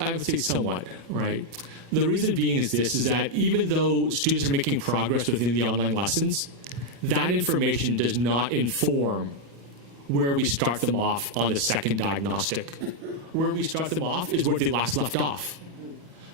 I would say somewhat, right? The reason being is this, is that even though students are making progress within the online lessons, that information does not inform where we start them off on the second diagnostic. Where we start them off is where they last left off.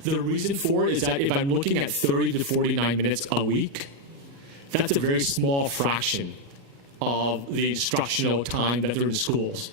The reason for it is that if I'm looking at 30 to 49 minutes a week, that's a very small fraction of the instructional time that they're in schools.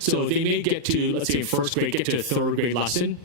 So they may get to, let's say in 1st grade, get to a 3rd grade lesson.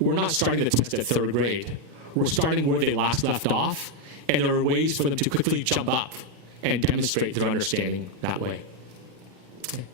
We're not starting the test at 3rd grade. We're starting where they last left off, and there are ways for them to quickly jump up and demonstrate their understanding that way. Okay.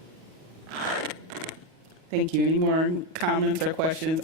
Thank you. Any more comments or questions?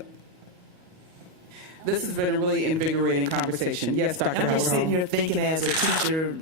This has been a really invigorating conversation. Yes, Dr. I'm just sitting Howard. here thinking as a teacher,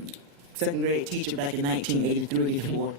2nd grade teacher back in 1983 or 4.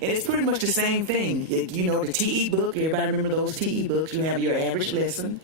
And it's pretty much the same thing. You know, the TE book, everybody remember those TE books. You have your average lesson.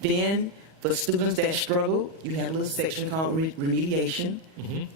Then, for students that struggle, you have a little section called remediation.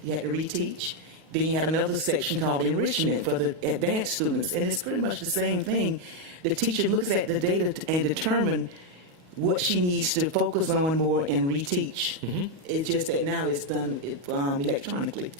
You have to reteach. Then you have another section called enrichment for the advanced students. And it's pretty much the same thing. The teacher looks at the data and determines what she needs to focus on more and reteach. It's just that now it's done electronically.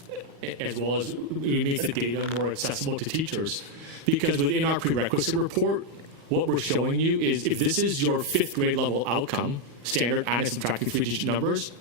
As well as we make the data more accessible to teachers. Because within our prerequisite report, what we're showing you is if this is your 5th grade level outcome, standard add and subtracting 3-digit numbers,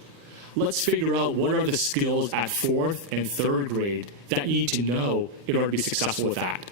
let's figure out what are the skills at 4th and 3rd grade that you need to know in order to be successful with that.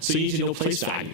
So you need to know place value.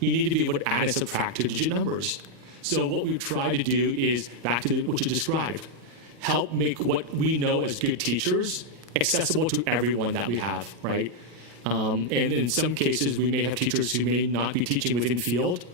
You need to be able to add and subtract 2-digit numbers. So what we've tried to do is, back to what you described, help make what we know as good teachers accessible to everyone that we have, right? And in some cases, we may have teachers who may not be teaching within field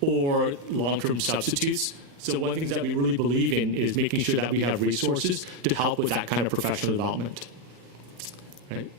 or long-term substitutes. So one of the things that we really believe in is making sure that we have resources to help with that kind of professional development. right?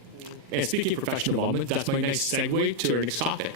And speaking of professional development, that's my nice segue to our next topic.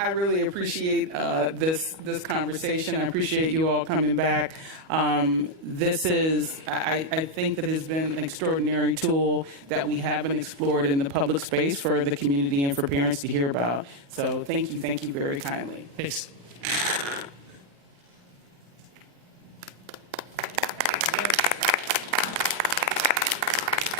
I really appreciate this conversation. I appreciate you all coming back. This is, I think that it has been an extraordinary tool that we haven't explored in the public space for the community and for parents to hear about. So thank you very kindly. Thanks.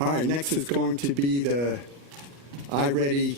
All right, next is going to be the iReady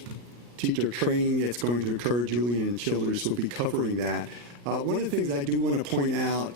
teacher training that's going to occur. Julian and Childers will be covering that. One of the things I do want to point out,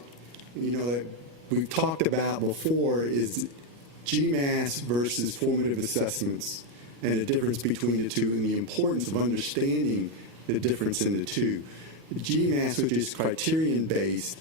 that we've talked about before is GMAS versus formative assessments and the difference between the two and the importance of understanding the difference in the two. The GMAS, which is criterion-based,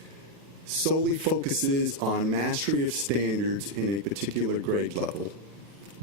solely focuses on mastery of standards in a particular grade level.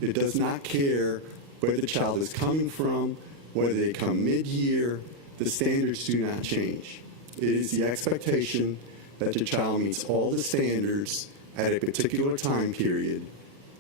It does not care where the child is coming from, whether they come mid-year. The standards do not change. It is the expectation that the child meets all the standards at a particular time period.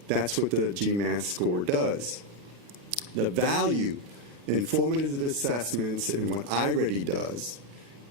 That's what the GMAS score does. The value in formative assessments and what iReady does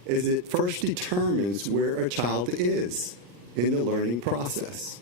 is it first determines where a child is in the learning process.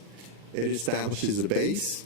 It establishes a base,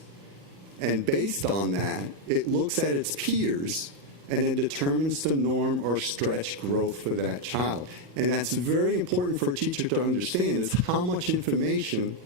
and based on that, it looks at its peers and it determines the norm or stretch growth for that child. And that's very important for a teacher to understand is how much information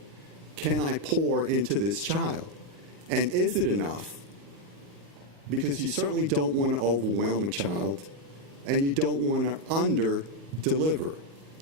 can I pour into this child? And is it enough? Because you certainly don't want to overwhelm a child and you don't want to under-deliver.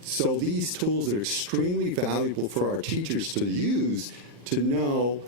So these tools are extremely valuable for our teachers to use to know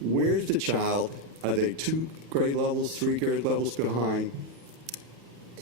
where's the child, are they 2 grade levels, 3 grade levels behind,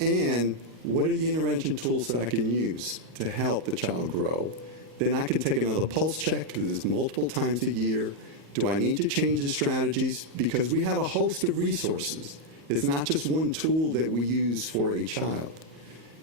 and what are the intervention tools that I can use to help the child grow? Then I can take another pulse check because it's multiple times a year. Do I need to change the strategies? Because we have a host of resources. It's not just one tool that we use for a child.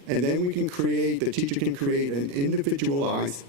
And then we can the teacher can create an individualized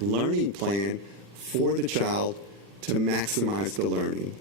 learning plan for the child to maximize the learning.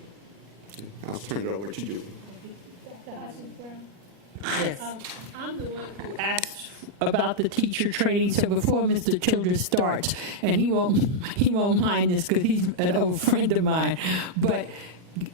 I'll turn it over to you. Yes. I'm the one who asked about the teacher training, so before Mr. Childers starts, and he won't mind this because he's an old friend of mine, but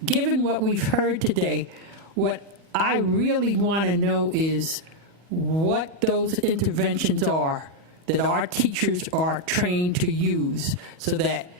given what we've heard today, what I really want to know is what those interventions are that our teachers are trained to use so that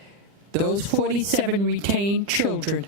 those 47 retained children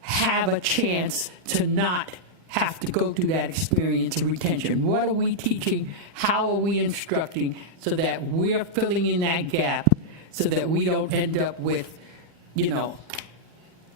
have a chance to not have to go through that experience of retention. What are we teaching? How are we instructing so that we're filling in that gap so that we don't end up with,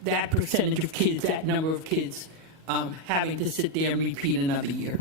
that percentage of kids, that number of kids having to sit there and repeat another year,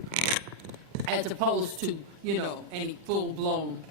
as opposed to, any full-blown,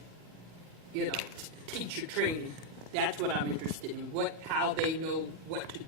teacher training. That's what I'm interested in, how they know what to do.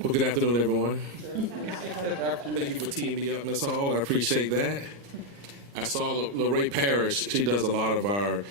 Well, good afternoon, everyone. Thank you for teaming me up, Ms. Hall. I appreciate that. I saw Lorraine Parrish. She does a lot of our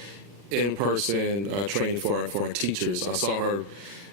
in-person training for our teachers. I saw her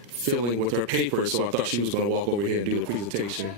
filling with her paper, so I thought she was going to walk over here and do the presentation.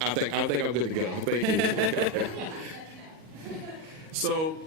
I think I'm good to go. Thank you. So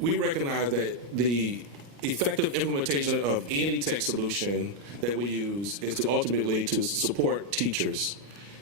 we recognize that the effective implementation of any tech solution that we use is to ultimately to support teachers.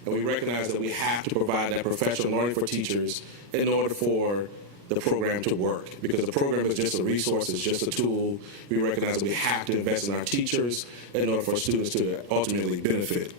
And we recognize that we have to provide that professional learning for teachers in order for the program to work. Because the program is just a resource, it's just a tool. We recognize that we have to invest in our teachers in order for students to ultimately benefit.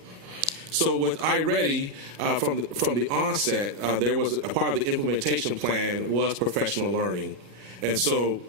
So with iReady, from the onset, there was a part of the implementation plan was professional learning. And so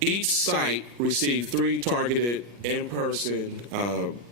each site received 3 targeted in-person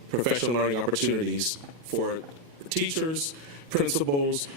professional learning opportunities for teachers, principals,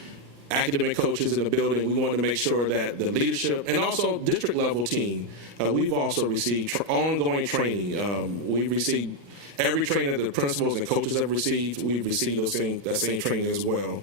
academic coaches in the building. We wanted to make sure that the leadership and also district level team, we've also received ongoing training. We received every training that the principals and coaches have received, we've received that same training as well.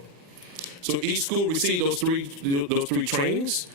So each school received those three trainings.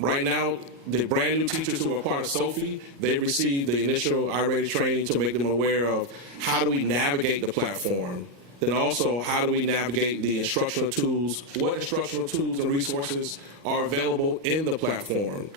Right now, the brand new teachers who are part of SOFI, they received the initial iReady training to make them aware of how do we navigate the platform. Then also, how do we navigate the instructional tools? What instructional tools and resources are available in the platform?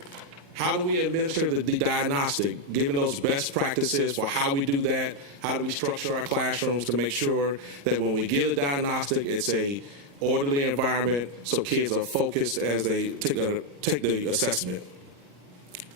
How do we administer the diagnostic, given those best practices for how we do that? How do we structure our classrooms to make sure that when we give the diagnostic, it's a orderly environment so kids are focused as they take the assessment.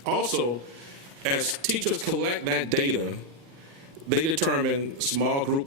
Also, as teachers collect that data, they determine instructional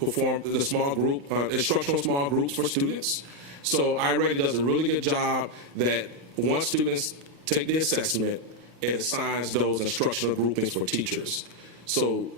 small groups for students. So iReady does a really good job that once students take the assessment, it assigns those instructional groupings for teachers. So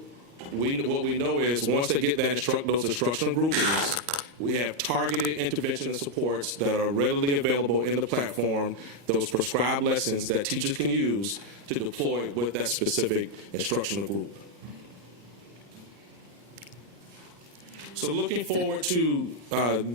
what we know is once they get those instructional groupings, we have targeted intervention and supports that are readily available in the platform, those prescribed lessons that teachers can use to deploy with that specific instructional group. So looking forward to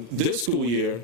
this school year,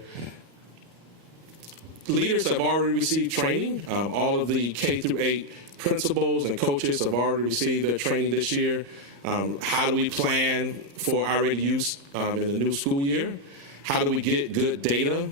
leaders have already received training. All of the K through 8 principals and coaches have already received their training this year. How do we plan for iReady use in the new school year? How do we get good data?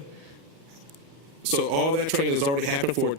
So all that training has already happened for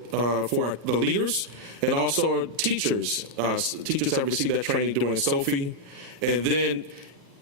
the leaders and also teachers. Teachers have received that training during SOFI. And then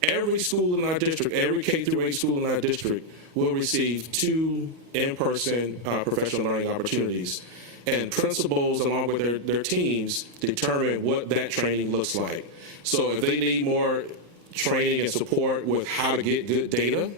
every school in our district, every K through 8 school in our district will receive 2 in-person professional learning opportunities. And principals, along with their teams, determine what that training looks like. So if they need more training and support with how to get good data,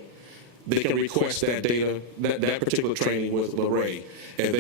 they can request that data, that particular training with Ray. If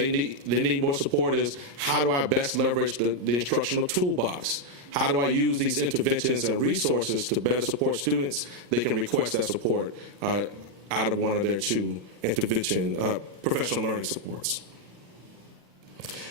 they need more support is how do I best leverage the instructional toolbox? How do I use these interventions and resources to better support students? They can request that support out of one of their 2 intervention professional learning supports.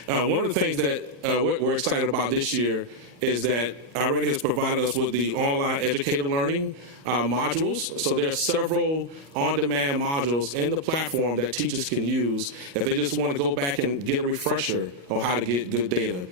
One of the things that we're excited about this year is that iReady has provided us with the online educator learning modules. So there are several on-demand modules in the platform that teachers can use if they just want to go back and get a refresher on how to get good data.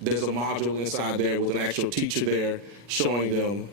There's a module inside there with an actual teacher there showing them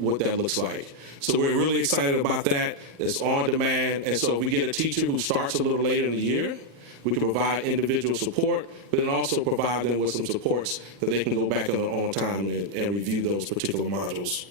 what that looks like. So we're really excited about that. It's on demand, and so if we get a teacher who starts a little later in the year, we can provide individual support, but then also provide them with some supports that they can go back on their own time and review those particular modules.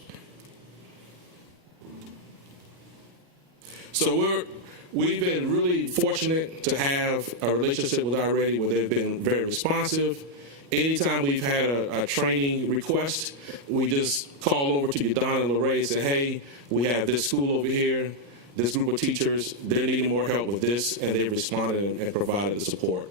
So we've been really fortunate to have a relationship with iReady where they've been very responsive. Anytime we've had a training request, we just call over to Don and Lorraine and say, hey, we have this school over here, this group of teachers, they're needing more help with this, and they responded and provided the support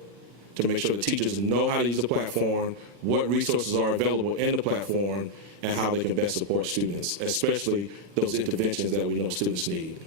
to make sure the teachers know how to use the platform, what resources are available in the platform, and how they can best support students, especially those interventions that we know students need.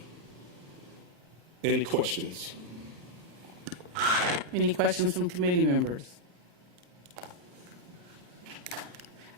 Any questions? Any questions from committee members?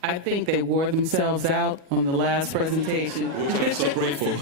I think they wore themselves out on the last presentation. Which I'm so grateful.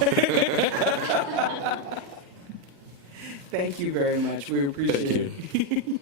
Thank you very much. We appreciate it.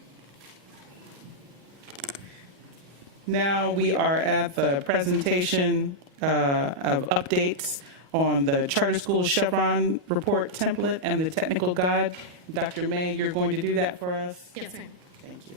Now we are at the presentation of updates on the charter school Chevron Report template and the technical guide. Dr. May, you're going to do that for us? Yes, ma'am. Thank you.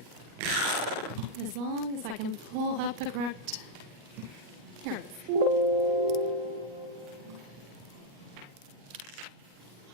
As long as I can pull up the correct. Here it is.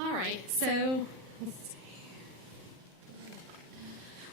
All right, so let's see.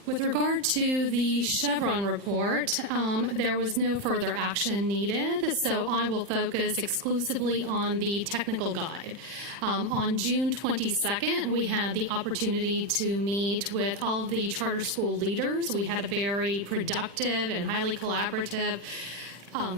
With regard to the Chevron report, there was no further action needed, so I will focus exclusively on the technical guide. On June 22nd, we had the opportunity to meet with all of the charter school leaders. We had a very productive and highly collaborative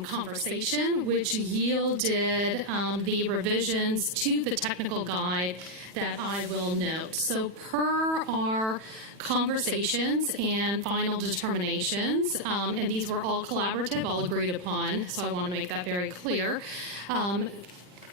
conversation, which yielded the revisions to the technical guide that I will note. So per our conversations and final determinations, and these were all collaborative, all agreed upon, so I want to make that very clear.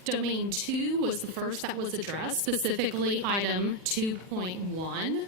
Domain 2 was the first that was addressed, specifically item 2.1.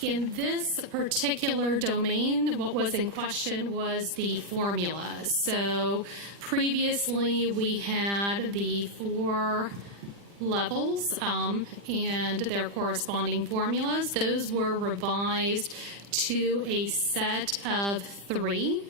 In this particular domain, what was in question was the formula. So previously we had the 4 levels and their corresponding formulas. Those were revised to a set of 3,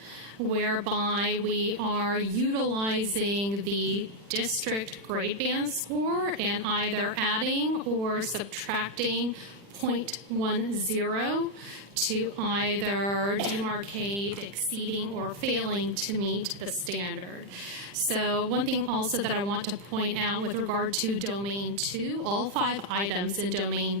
whereby we are utilizing the district grade band score and either adding or subtracting 0.10 to either demarcate exceeding or failing to meet the standard. So one thing also that I want to point out with regard to Domain 2, all 5 items in Domain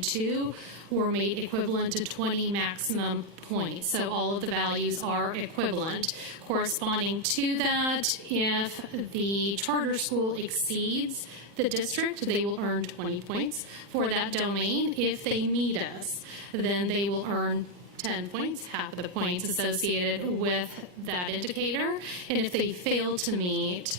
2 were made equivalent to 20 maximum points. So all of the values are equivalent. Corresponding to that, if the charter school exceeds the district, they will earn 20 points for that domain. If they meet us, then they will earn 10 points, half of the points associated with that indicator. And if they fail to meet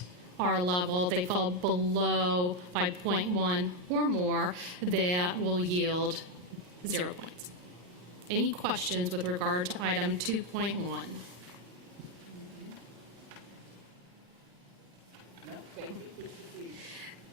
our level, they fall below by 0.1 or more, that will yield 0 points. Any questions with regard to item 2.1?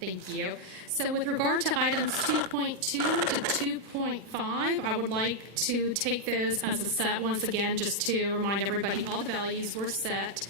Thank you. So with regard to items 2.2 to 2.5, I would like to take those as a set once again, just to remind everybody all the values were set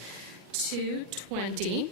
to 20.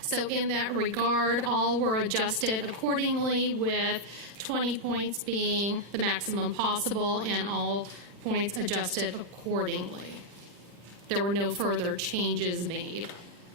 So in that regard, all were adjusted accordingly, with 20 points being the maximum possible and all points adjusted accordingly. There were no further changes made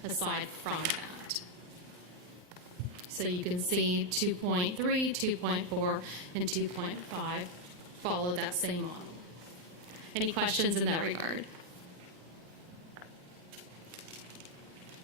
aside from that. So you can see 2.3, 2.4, and 2.5 follow that same model. Any questions in that regard?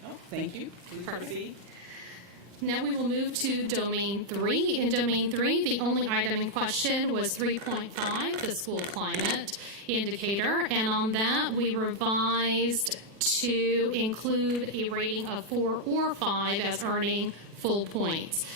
Oh, thank you. Please proceed. Now we will move to Domain 3. In Domain 3, the only item in question was 3.5, the school climate indicator, and on that we revised to include a rating of 4 or 5 as earning full points.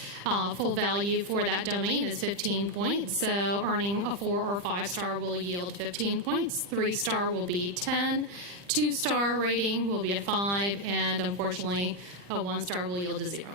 Full value for that domain is 15 points, so earning a 4 or 5 star will yield 15 points, 3 star will be 10, 2 star rating will be a 5, and unfortunately a 1 star will yield a 0.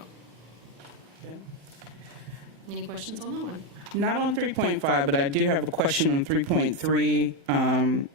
Okay. Any questions on that one? Not on 3.5, but I do have a question on 3.3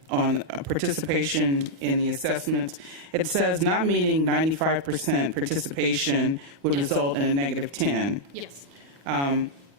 on participation in the assessments. It says not meeting 95% participation would result in a negative 10. Yes.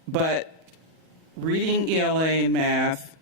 But reading, ELA, and math,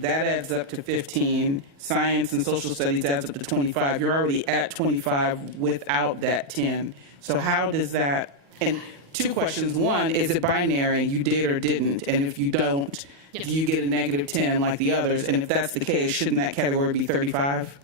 that adds up to 15. Science and social studies adds up to 25. You're already at 25 without that 10. So how does that, and 2 questions. One, is it binary? You did or didn't? And if you don't, Yes. do you get a negative 10 like the others? And if that's the case, shouldn't that category be 35?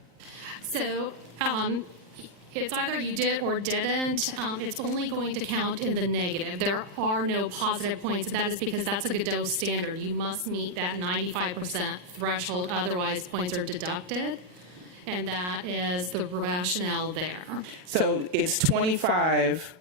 So it's either you did or didn't. It's only going to count in the negative. There are no positive points. That is because that's a Godot standard. You must meet that 95% threshold, otherwise points are deducted. And that is the rationale there. So it's 25,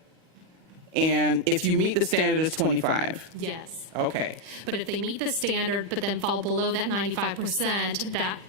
and if you meet the standard, it's 25. Yes. Okay. But if they meet the standard but then fall below that 95%, that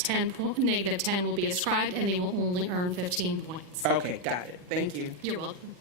negative 10 will be ascribed and they will only earn 15 points. Okay, got it. Thank you. You're welcome.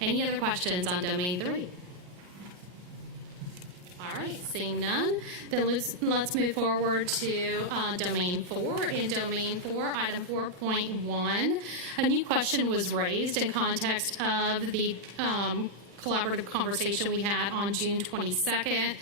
Any other questions on Domain 3? All right, seeing none, then let's move forward to Domain 4. In Domain 4, item 4.1, a new question was raised in context of the collaborative conversation we had on June 22nd.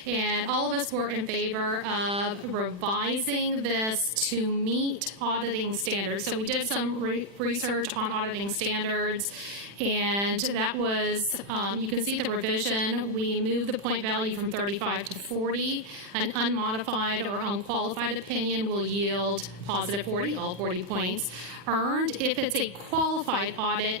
And all of us were in favor of revising this to meet auditing standards. So we did some research on auditing standards, and that was, you can see the revision. We moved the point value from 35 to 40. An unmodified or unqualified opinion will yield positive 40, all 40 points earned. If it's a qualified audit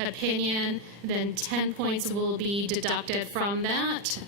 opinion, then 10 points will be deducted from that.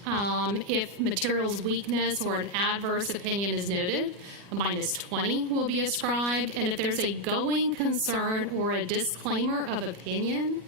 If materials weakness or an adverse opinion is noted, a minus 20 will be ascribed. And if there's a going concern or a disclaimer of opinion,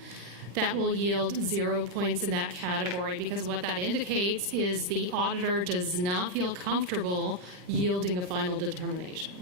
that will yield 0 points in that category, because what that indicates is the auditor does not feel comfortable yielding a final determination.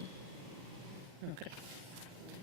Okay.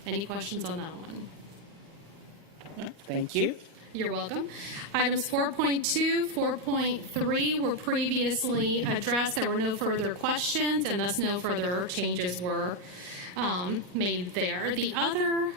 Any questions on that one? Thank you. You're welcome. Items 4.2, 4.3 were previously addressed. There were no further questions, and thus no further changes were made there. The other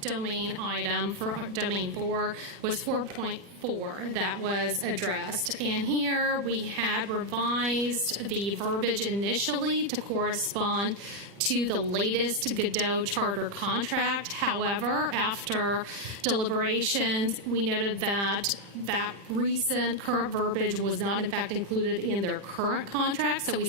domain item for domain 4 was 4.4 that was addressed. And here we had revised the verbiage initially to correspond to the latest Godot charter contract. However, after deliberations, we noted that that recent current verbiage was not in fact included in their current contract, so we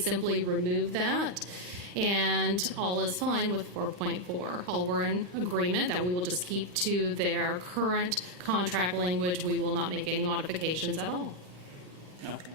simply removed that. And all is fine with 4.4. All were in agreement that we will just keep to their current contract language. We will not make any modifications at all. Okay.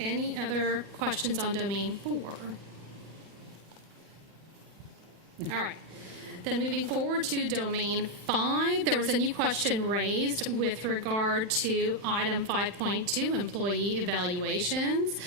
Any other questions on domain 4? All right. Then moving forward to domain 5, there was a new question raised with regard to item 5.2, employee evaluations.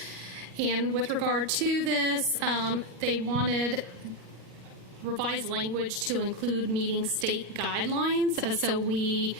And with regard to this, they wanted revised language to include meeting state guidelines. So we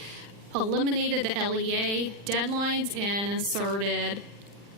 eliminated the LEA deadlines and inserted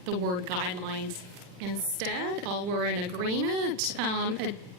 the word guidelines instead. All were in agreement.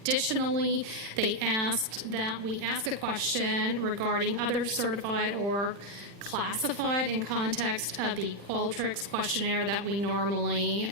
Additionally, they asked that we ask a question regarding other certified or classified in context of the Qualtrics questionnaire that we normally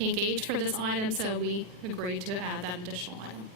engage for this item, so we agreed to add that additional item.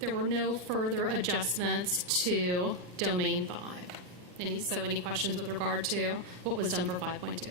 There were no further adjustments to domain 5. Any questions with regard to what was done for 5.2?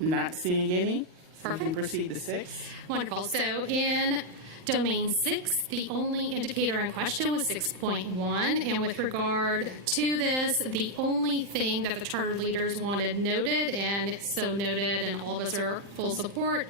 Not seeing any. So we can Perfect. proceed to 6. Wonderful. So in domain 6, the only indicator in question was 6.1. And with regard to this, the only thing that the charter leaders wanted noted, and it's so noted and all of us are full support,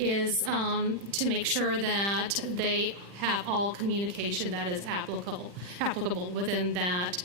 is to make sure that they have all communication that is applicable within that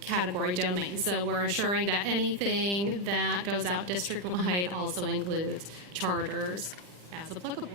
category domain. So we're assuring that anything that goes out district-wide also includes charters as applicable.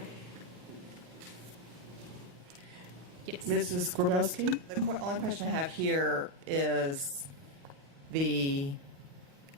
Yes. Mrs. Grabowski? The only question I have here is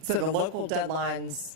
so the local deadlines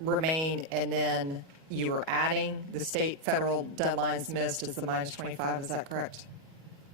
remain, and then you are adding the state, federal deadlines missed as the minus 25, is that correct?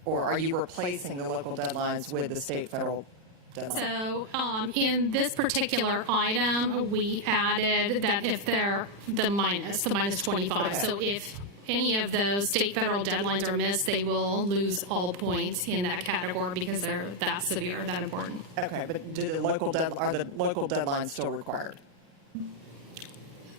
Or are you replacing the local deadlines with the state, federal deadlines? So in this particular item, we added that if they're the minus 25. Okay. So if any of those state, federal deadlines are missed, they will lose all points in that category because they're that severe, that important. Okay, but are the local deadlines still required?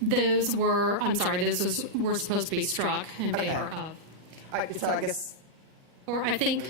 Those were, were supposed to be struck in favor of. So I guess, Or I think,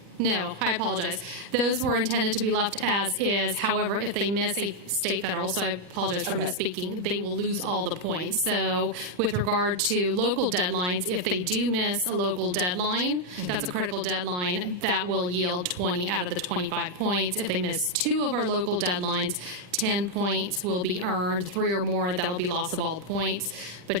no, I apologize. Those were intended to be left as is. However, if they miss a state, federal, so I apologize for misspeaking, they will lose all the points. So with regard to local deadlines, if they do miss a local deadline, that's a critical deadline, that will yield 20 out of the 25 points. If they miss 2 of our local deadlines, 10 points will be earned. 3 or more, that'll be loss of all points. But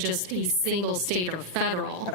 just a single state or federal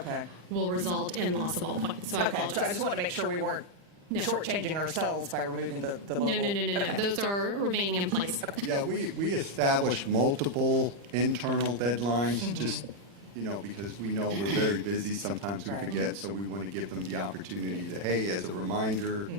will result in loss of all points. So I apologize. so I just wanted to make sure we weren't shortchanging ourselves by removing the local. No. Those are remaining in place. Yeah, we established multiple internal deadlines, just, because we know we're very busy, sometimes we forget, so we want to give them the opportunity to, hey, as a reminder,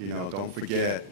don't forget,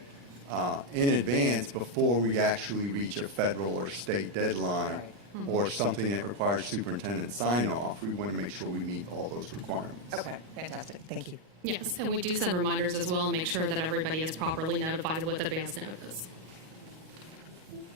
in advance before we actually reach a federal or state deadline or something that requires superintendent sign-off, we want to make sure we meet all those requirements. Okay, fantastic. Thank you. Yes, and we do send reminders as well, and make sure that everybody is properly notified with advance notice.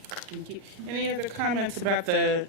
Thank you. Any other comments about the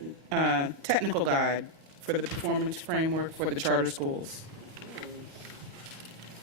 technical guide for the performance framework for the charter schools?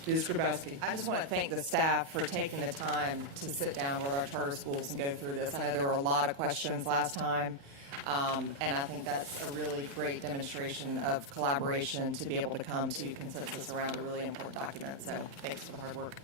Ms. Grabowski. I just want to thank the staff for taking the time to sit down with our charter schools and go through this. I know there were a lot of questions last time, and I think that's a really great demonstration of collaboration to be able to come to consensus around a really important document. So thanks for the hard work.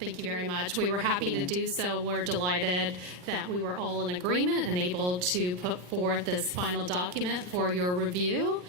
Thank you very much. We were happy to do so. We're delighted that we were all in agreement and able to put forth this final document for your review.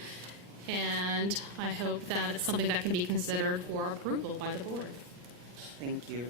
And I hope that it's something that can be considered for approval by the board. Thank you.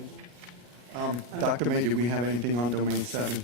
Dr. May, do we have anything on Domain 7?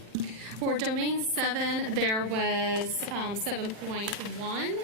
For Domain 7, there was 7.1,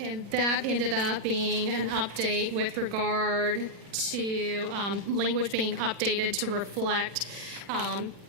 and that ended up being an update with regard to language being updated to reflect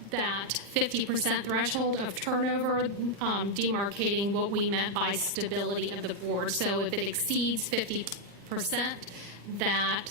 that 50% threshold of turnover, demarcating what we meant by stability of the board. So if it exceeds 50%, that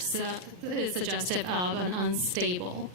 is suggestive of an unstable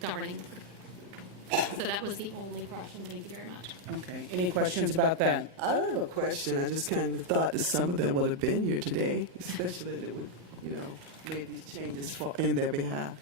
governing. So that was the only question. Thank you very much. Okay. Any questions about that? I don't have a question. I just kind of thought that some of them would have been here today, especially that it would, make these changes in their behalf.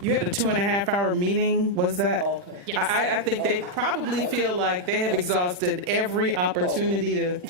You had a 2.5-hour meeting, was that? Yes. I think they probably feel like they have exhausted every opportunity to.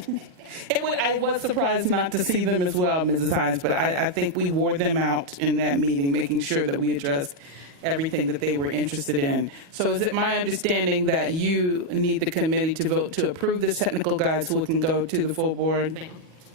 I was surprised not to see them as well, Mrs. Hines, but I think we wore them out in that meeting, making sure that we addressed everything that they were interested in. So is it my understanding that you need the committee to vote to approve this technical guide so it can go to the full board?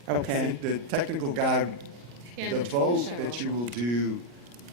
Okay. The technical guide, the vote that you will do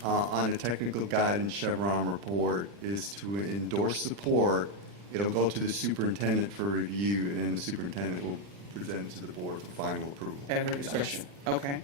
on the technical guide and Chevron report is to endorse support. It'll go to the superintendent for review, and then the superintendent will present it to the board for final approval. At her discretion. Okay.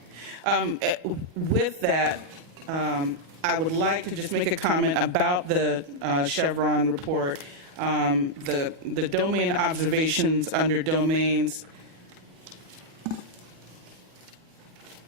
With that, I would like to just make a comment about the Chevron report. The domain observations under domains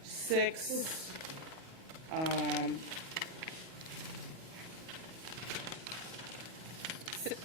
6,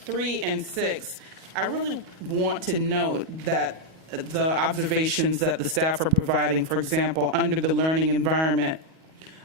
3 and 6, I really want to note that the observations that the staff are providing, for example, under the learning environment,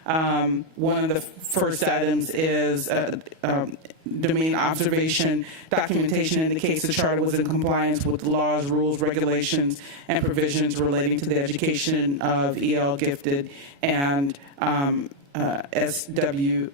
one of the first items is domain observation. Documentation indicates the charter was in compliance with laws, rules, regulations, and provisions relating to the education of EL gifted and SWD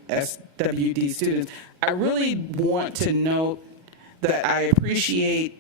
students. I really want to note that I appreciate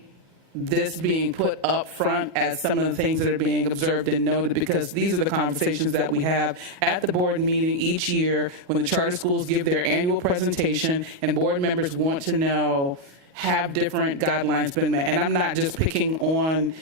this being put up front as some of the things that are being observed and noted, because these are the conversations that we have at the board meeting each year when the charter schools give their annual presentation and board members want to know, have different guidelines been met? And I'm not just picking on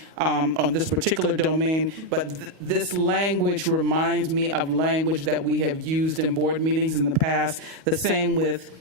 this particular domain, but this language reminds me of language that we have used in board meetings in the past. The same with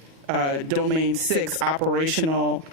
domain 6, operational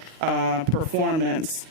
performance.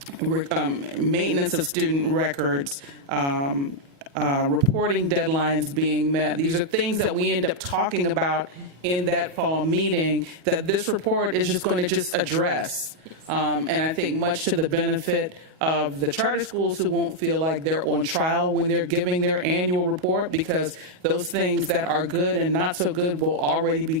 Maintenance of student records, reporting deadlines being met. These are things that we end up talking about in that fall meeting that this report is just going to just address. And I think much to the benefit of the charter schools who won't feel like they're on trial when they're giving their annual report, because those things that are good and not so good will already be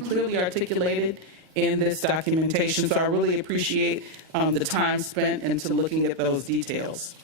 clearly articulated in this documentation. So I really appreciate the time spent into looking at those details.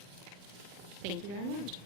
Thank you very much.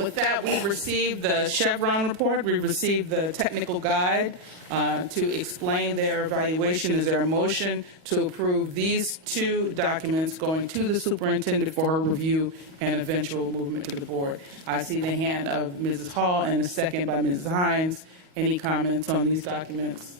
With that, we've received the Chevron report. We've received the technical guide to explain their evaluation. Is there a motion to approve these two documents going to the superintendent for her review and eventual movement to the board? I see the hand of Mrs. Hall and a second by Mrs. Hines. Any comments on these documents?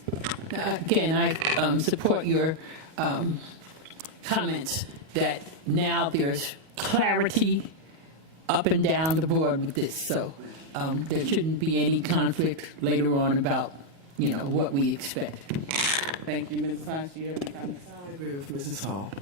Again, I support your comments that now there's clarity up and down the board with this. So there shouldn't be any conflict later on about, what we expect. Thank you, Mrs. Hodge. Do you have any comments? I agree with Mrs. Hall.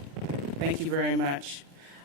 Thank you very much.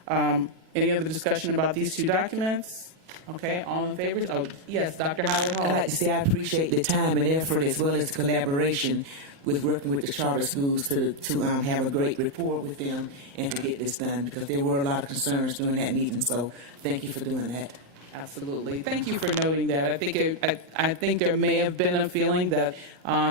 Any other discussion about these two documents? Okay, all in favor? Oh, yes, Dr. Howard I'd Hall. like to say I appreciate the time and effort as well as collaboration with working with the charter schools to have a great rapport with them and to get this done, because there were a lot of concerns during that meeting. So thank you for doing that. Absolutely. Thank you for noting that. I think there may have been a feeling that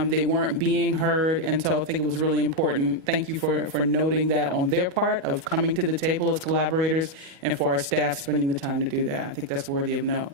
they weren't being heard, and so I think it was really important. Thank you for noting that on their part, of coming to the table as collaborators, and for our staff spending the time to do that. I think that's worthy of note.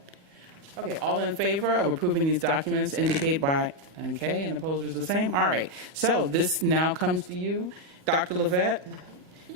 Okay, all in favor of approving these documents indicate by okay, and opposers the same. All right. So this now comes to you, Dr. Levette.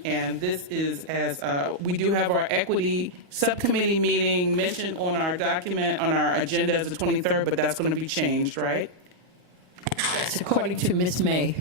And this is as we do have our equity subcommittee meeting mentioned on our document, on our agenda as the 23rd, but that's going to be changed, right? That's according to Ms. May.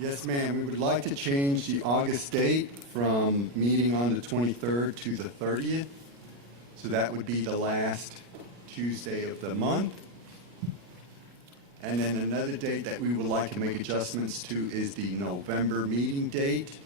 Yes, ma'am. We would like to change the August date from meeting on the 23rd to the 30th. So that would be the last Tuesday of the month. And then another date that we would like to make adjustments to is the November meeting date.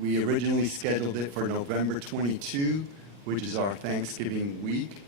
We originally scheduled it for November 22, which is our Thanksgiving week.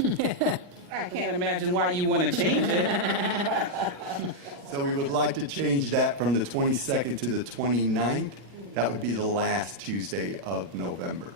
I can't imagine why you want to change it. So we would like to change that from the 22nd to the 29th. That would be the last Tuesday of November.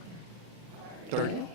30.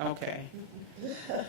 Okay.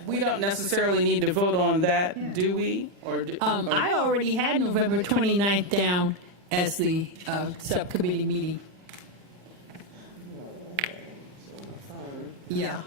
We don't necessarily need to vote on that, do we? I already had November 29th down as the subcommittee meeting. Yeah.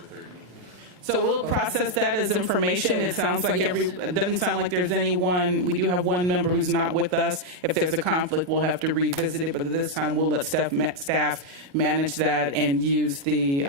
So we'll process that as information. It sounds like it doesn't sound like there's anyone. We do have one member who's not with us. If there's a conflict, we'll have to revisit it. But this time, we'll let staff manage that and use the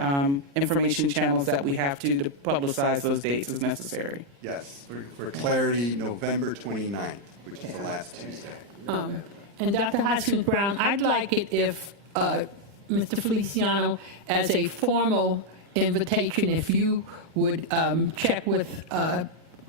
information channels that we have to publicize those dates as necessary. Yes, for clarity, November 29th, which is the last Tuesday. And Dr. Hoskins-Brown, I'd like it if Mr. Feliciano, as a formal invitation, if you would check with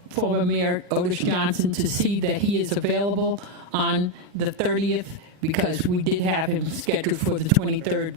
former Mayor Otis Johnson to see that he is available on the 30th, because we did have him scheduled for the 23rd,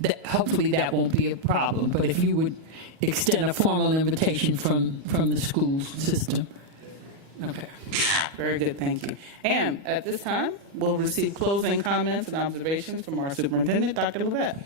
but hopefully that won't be a problem. But if you would extend a formal invitation from the school system. Okay. Very good, thank you. And at this time, we'll receive closing comments and observations from our superintendent, Dr. Levette.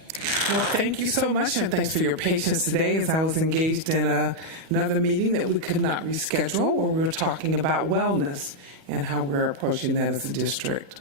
Well, thank you so much, and thanks for your patience today as I was engaged in another meeting that we could not reschedule, where we were talking about wellness and how we're approaching that as a district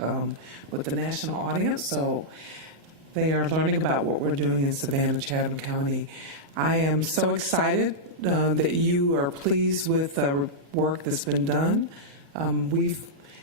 with the national audience. So they are learning about what we're doing in Savannah, Chatham County. I am so excited that you are pleased with the work that's been done. We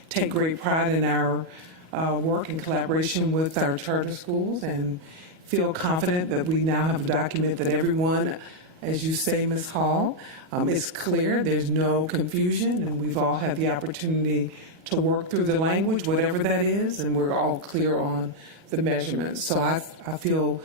take great pride in our work in collaboration with our charter schools, and feel confident that we now have a document that everyone, as you say, Ms. Hall, is clear. There's no confusion, and we've all had the opportunity to work through the language, whatever that is, and we're all clear on the measurements. So I feel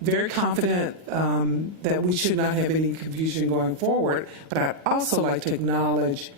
very confident that we should not have any confusion going forward. But I'd also like to acknowledge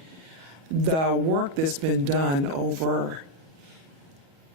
the work that's been done over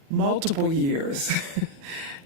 multiple years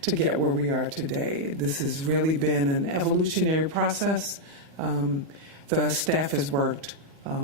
to get where we are today. This has really been an evolutionary process. The staff has worked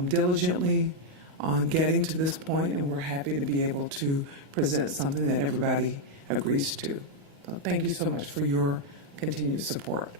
diligently on getting to this point, and we're happy to be able to present something that everybody agrees to. So thank you so much for your continued support.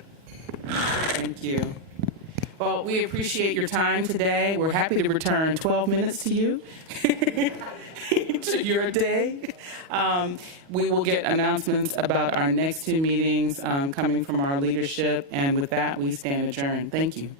Thank you. Well, we appreciate your time today. We're happy to return 12 minutes to you, to your day. We will get announcements about our next two meetings coming from our leadership. And with that, we stand adjourned. Thank you.